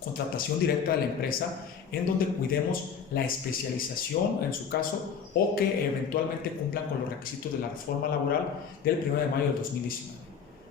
contratación directa de la empresa, en donde cuidemos la especialización en su caso o que eventualmente cumplan con los requisitos de la reforma laboral del 1 de mayo del 2019.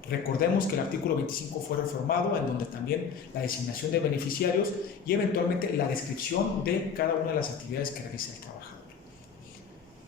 Recordemos que el artículo 25 fue reformado, en donde también la designación de beneficiarios y eventualmente la descripción de cada una de las actividades que realiza el trabajador.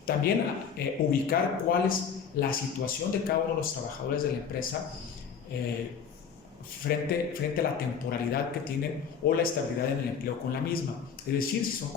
También ubicar cuál es la situación de cada uno de los trabajadores de la empresa frente a la temporalidad que tienen o la estabilidad en el empleo con la misma. Es decir, si son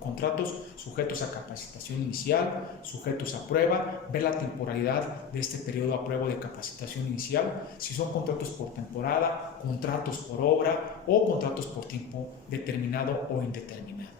contratos sujetos a capacitación inicial, sujetos a prueba, ver la temporalidad de este periodo a prueba de capacitación inicial, si son contratos por temporada, contratos por obra o contratos por tiempo determinado o indeterminado.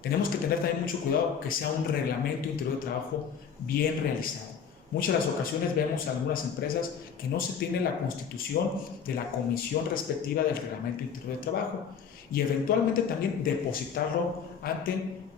Tenemos que tener también mucho cuidado que sea un reglamento interior de trabajo bien realizado. Muchas de las ocasiones vemos algunas empresas que no se tiene la constitución de la comisión respectiva del reglamento interior de trabajo y eventualmente también depositarlo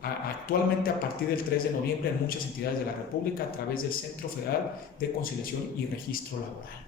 actualmente a partir del 3 de noviembre en muchas entidades de la República a través del Centro Federal de Conciliación y Registro Laboral,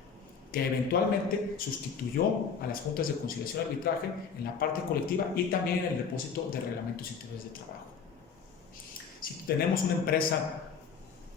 que eventualmente sustituyó a las juntas de conciliación y arbitraje en la parte colectiva y también en el depósito de reglamentos interiores de trabajo. Si tenemos una empresa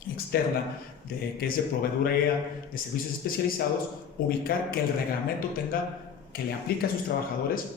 externa que es de proveeduría de servicios especializados, ubicar que el reglamento que le aplica a sus trabajadores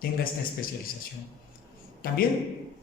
tenga esta especialización. También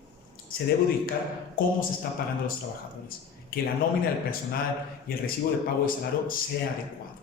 se debe ubicar cómo se está pagando a los trabajadores, que la nómina del personal y el recibo de pago de salario sea adecuado.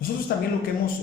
Nosotros también lo que hemos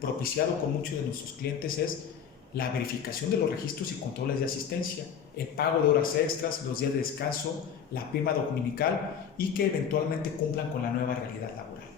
propiciado con muchos de nuestros clientes es la verificación de los registros y controles de asistencia, el pago de horas extras, los días de descanso, la prima dominical y que eventualmente cumplan con la nueva realidad laboral.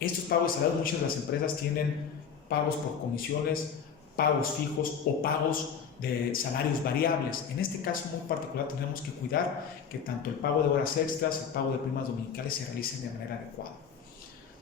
Estos pagos de salario, muchas de las empresas tienen pagos por comisiones, pagos fijos o pagos de salarios variables. En este caso muy particular tenemos que cuidar que tanto el pago de horas extras, el pago de primas dominicales se realicen de manera adecuada.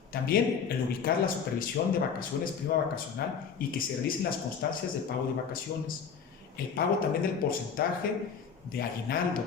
También el ubicar la supervisión de vacaciones, prima vacacional, y que se realicen las constancias de pago de vacaciones. El pago también del porcentaje de aguinaldo.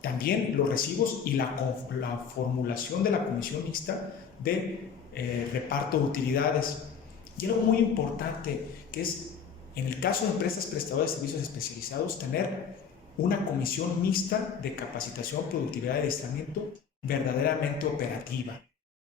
También los recibos y la formulación de la comisión mixta de reparto de utilidades. Y algo muy importante que es, en el caso de empresas prestadoras de servicios especializados, tener una comisión mixta de capacitación, productividad y adiestramiento verdaderamente operativa.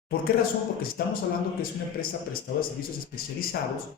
¿Por qué razón? Porque si estamos hablando que es una empresa prestadora de servicios especializados,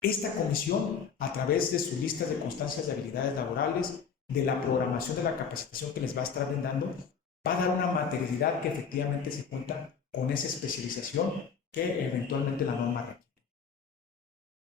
esta comisión, a través de sus listas de constancias de habilidades laborales, de la programación de la capacitación que les va a estar brindando, va a dar una materialidad que efectivamente se cuenta con esa especialización que eventualmente la norma requiere.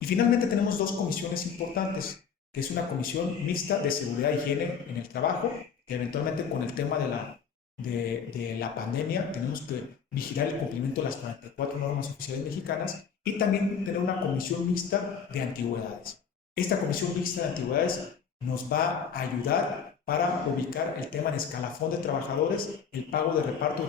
Y finalmente tenemos dos comisiones importantes, que es una comisión mixta de seguridad e higiene en el trabajo, que eventualmente con el tema de la pandemia tenemos que vigilar el cumplimiento de las 44 normas oficiales mexicanas, y también tener una comisión mixta de antigüedades. Esta comisión mixta de antigüedades nos va a ayudar para ubicar el tema en escalafón de trabajadores, el pago de reparto de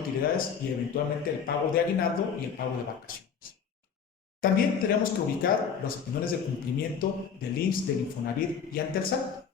utilidades y eventualmente el pago de aguinaldo y el pago de vacaciones. También tenemos que ubicar las opiniones de cumplimiento del IMSS, del Infonavit y ante el SAT.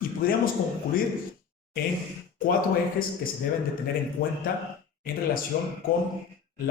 Y podríamos concluir en 4 ejes que se deben de tener en cuenta en relación con el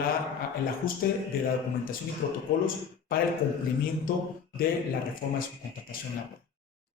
ajuste de la documentación y protocolos para el cumplimiento de la reforma de subcontratación laboral.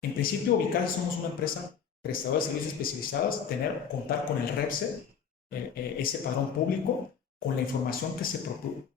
En principio, ubicar si somos una empresa prestadora de servicios especializados, contar con el REPSE, ese padrón público, con la información que se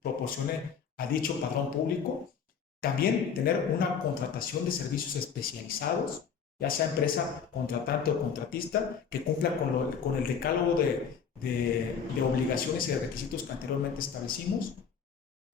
proporcione a dicho padrón público. También tener una contratación de servicios especializados, ya sea empresa contratante o contratista, que cumpla con el decálogo de obligaciones y de requisitos que anteriormente establecimos.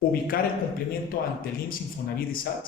Ubicar el cumplimiento ante el IMSS, Infonavit y SAT,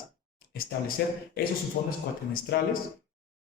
establecer esos informes cuatrimestrales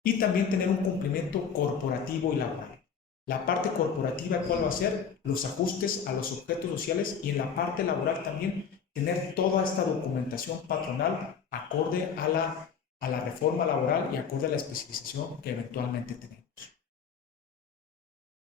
y también tener un cumplimiento corporativo y laboral. La parte corporativa, ¿cuál va a ser? Los ajustes a los objetos sociales, y en la parte laboral también tener toda esta documentación patronal acorde a la reforma laboral y acorde a la especialización que eventualmente tenemos.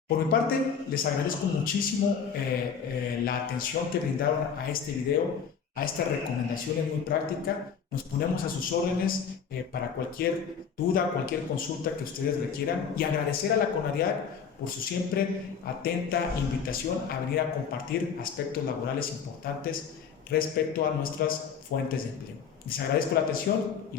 Por mi parte, les agradezco muchísimo la atención que brindaron a este video, a estas recomendaciones muy prácticas. Nos ponemos a sus órdenes para cualquier duda, cualquier consulta que ustedes requieran, y agradecer a la CONADIAC por su siempre atenta invitación a venir a compartir aspectos laborales importantes respecto a nuestras fuentes de empleo. Les agradezco la atención y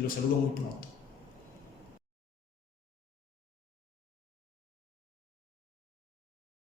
los saludo muy pronto.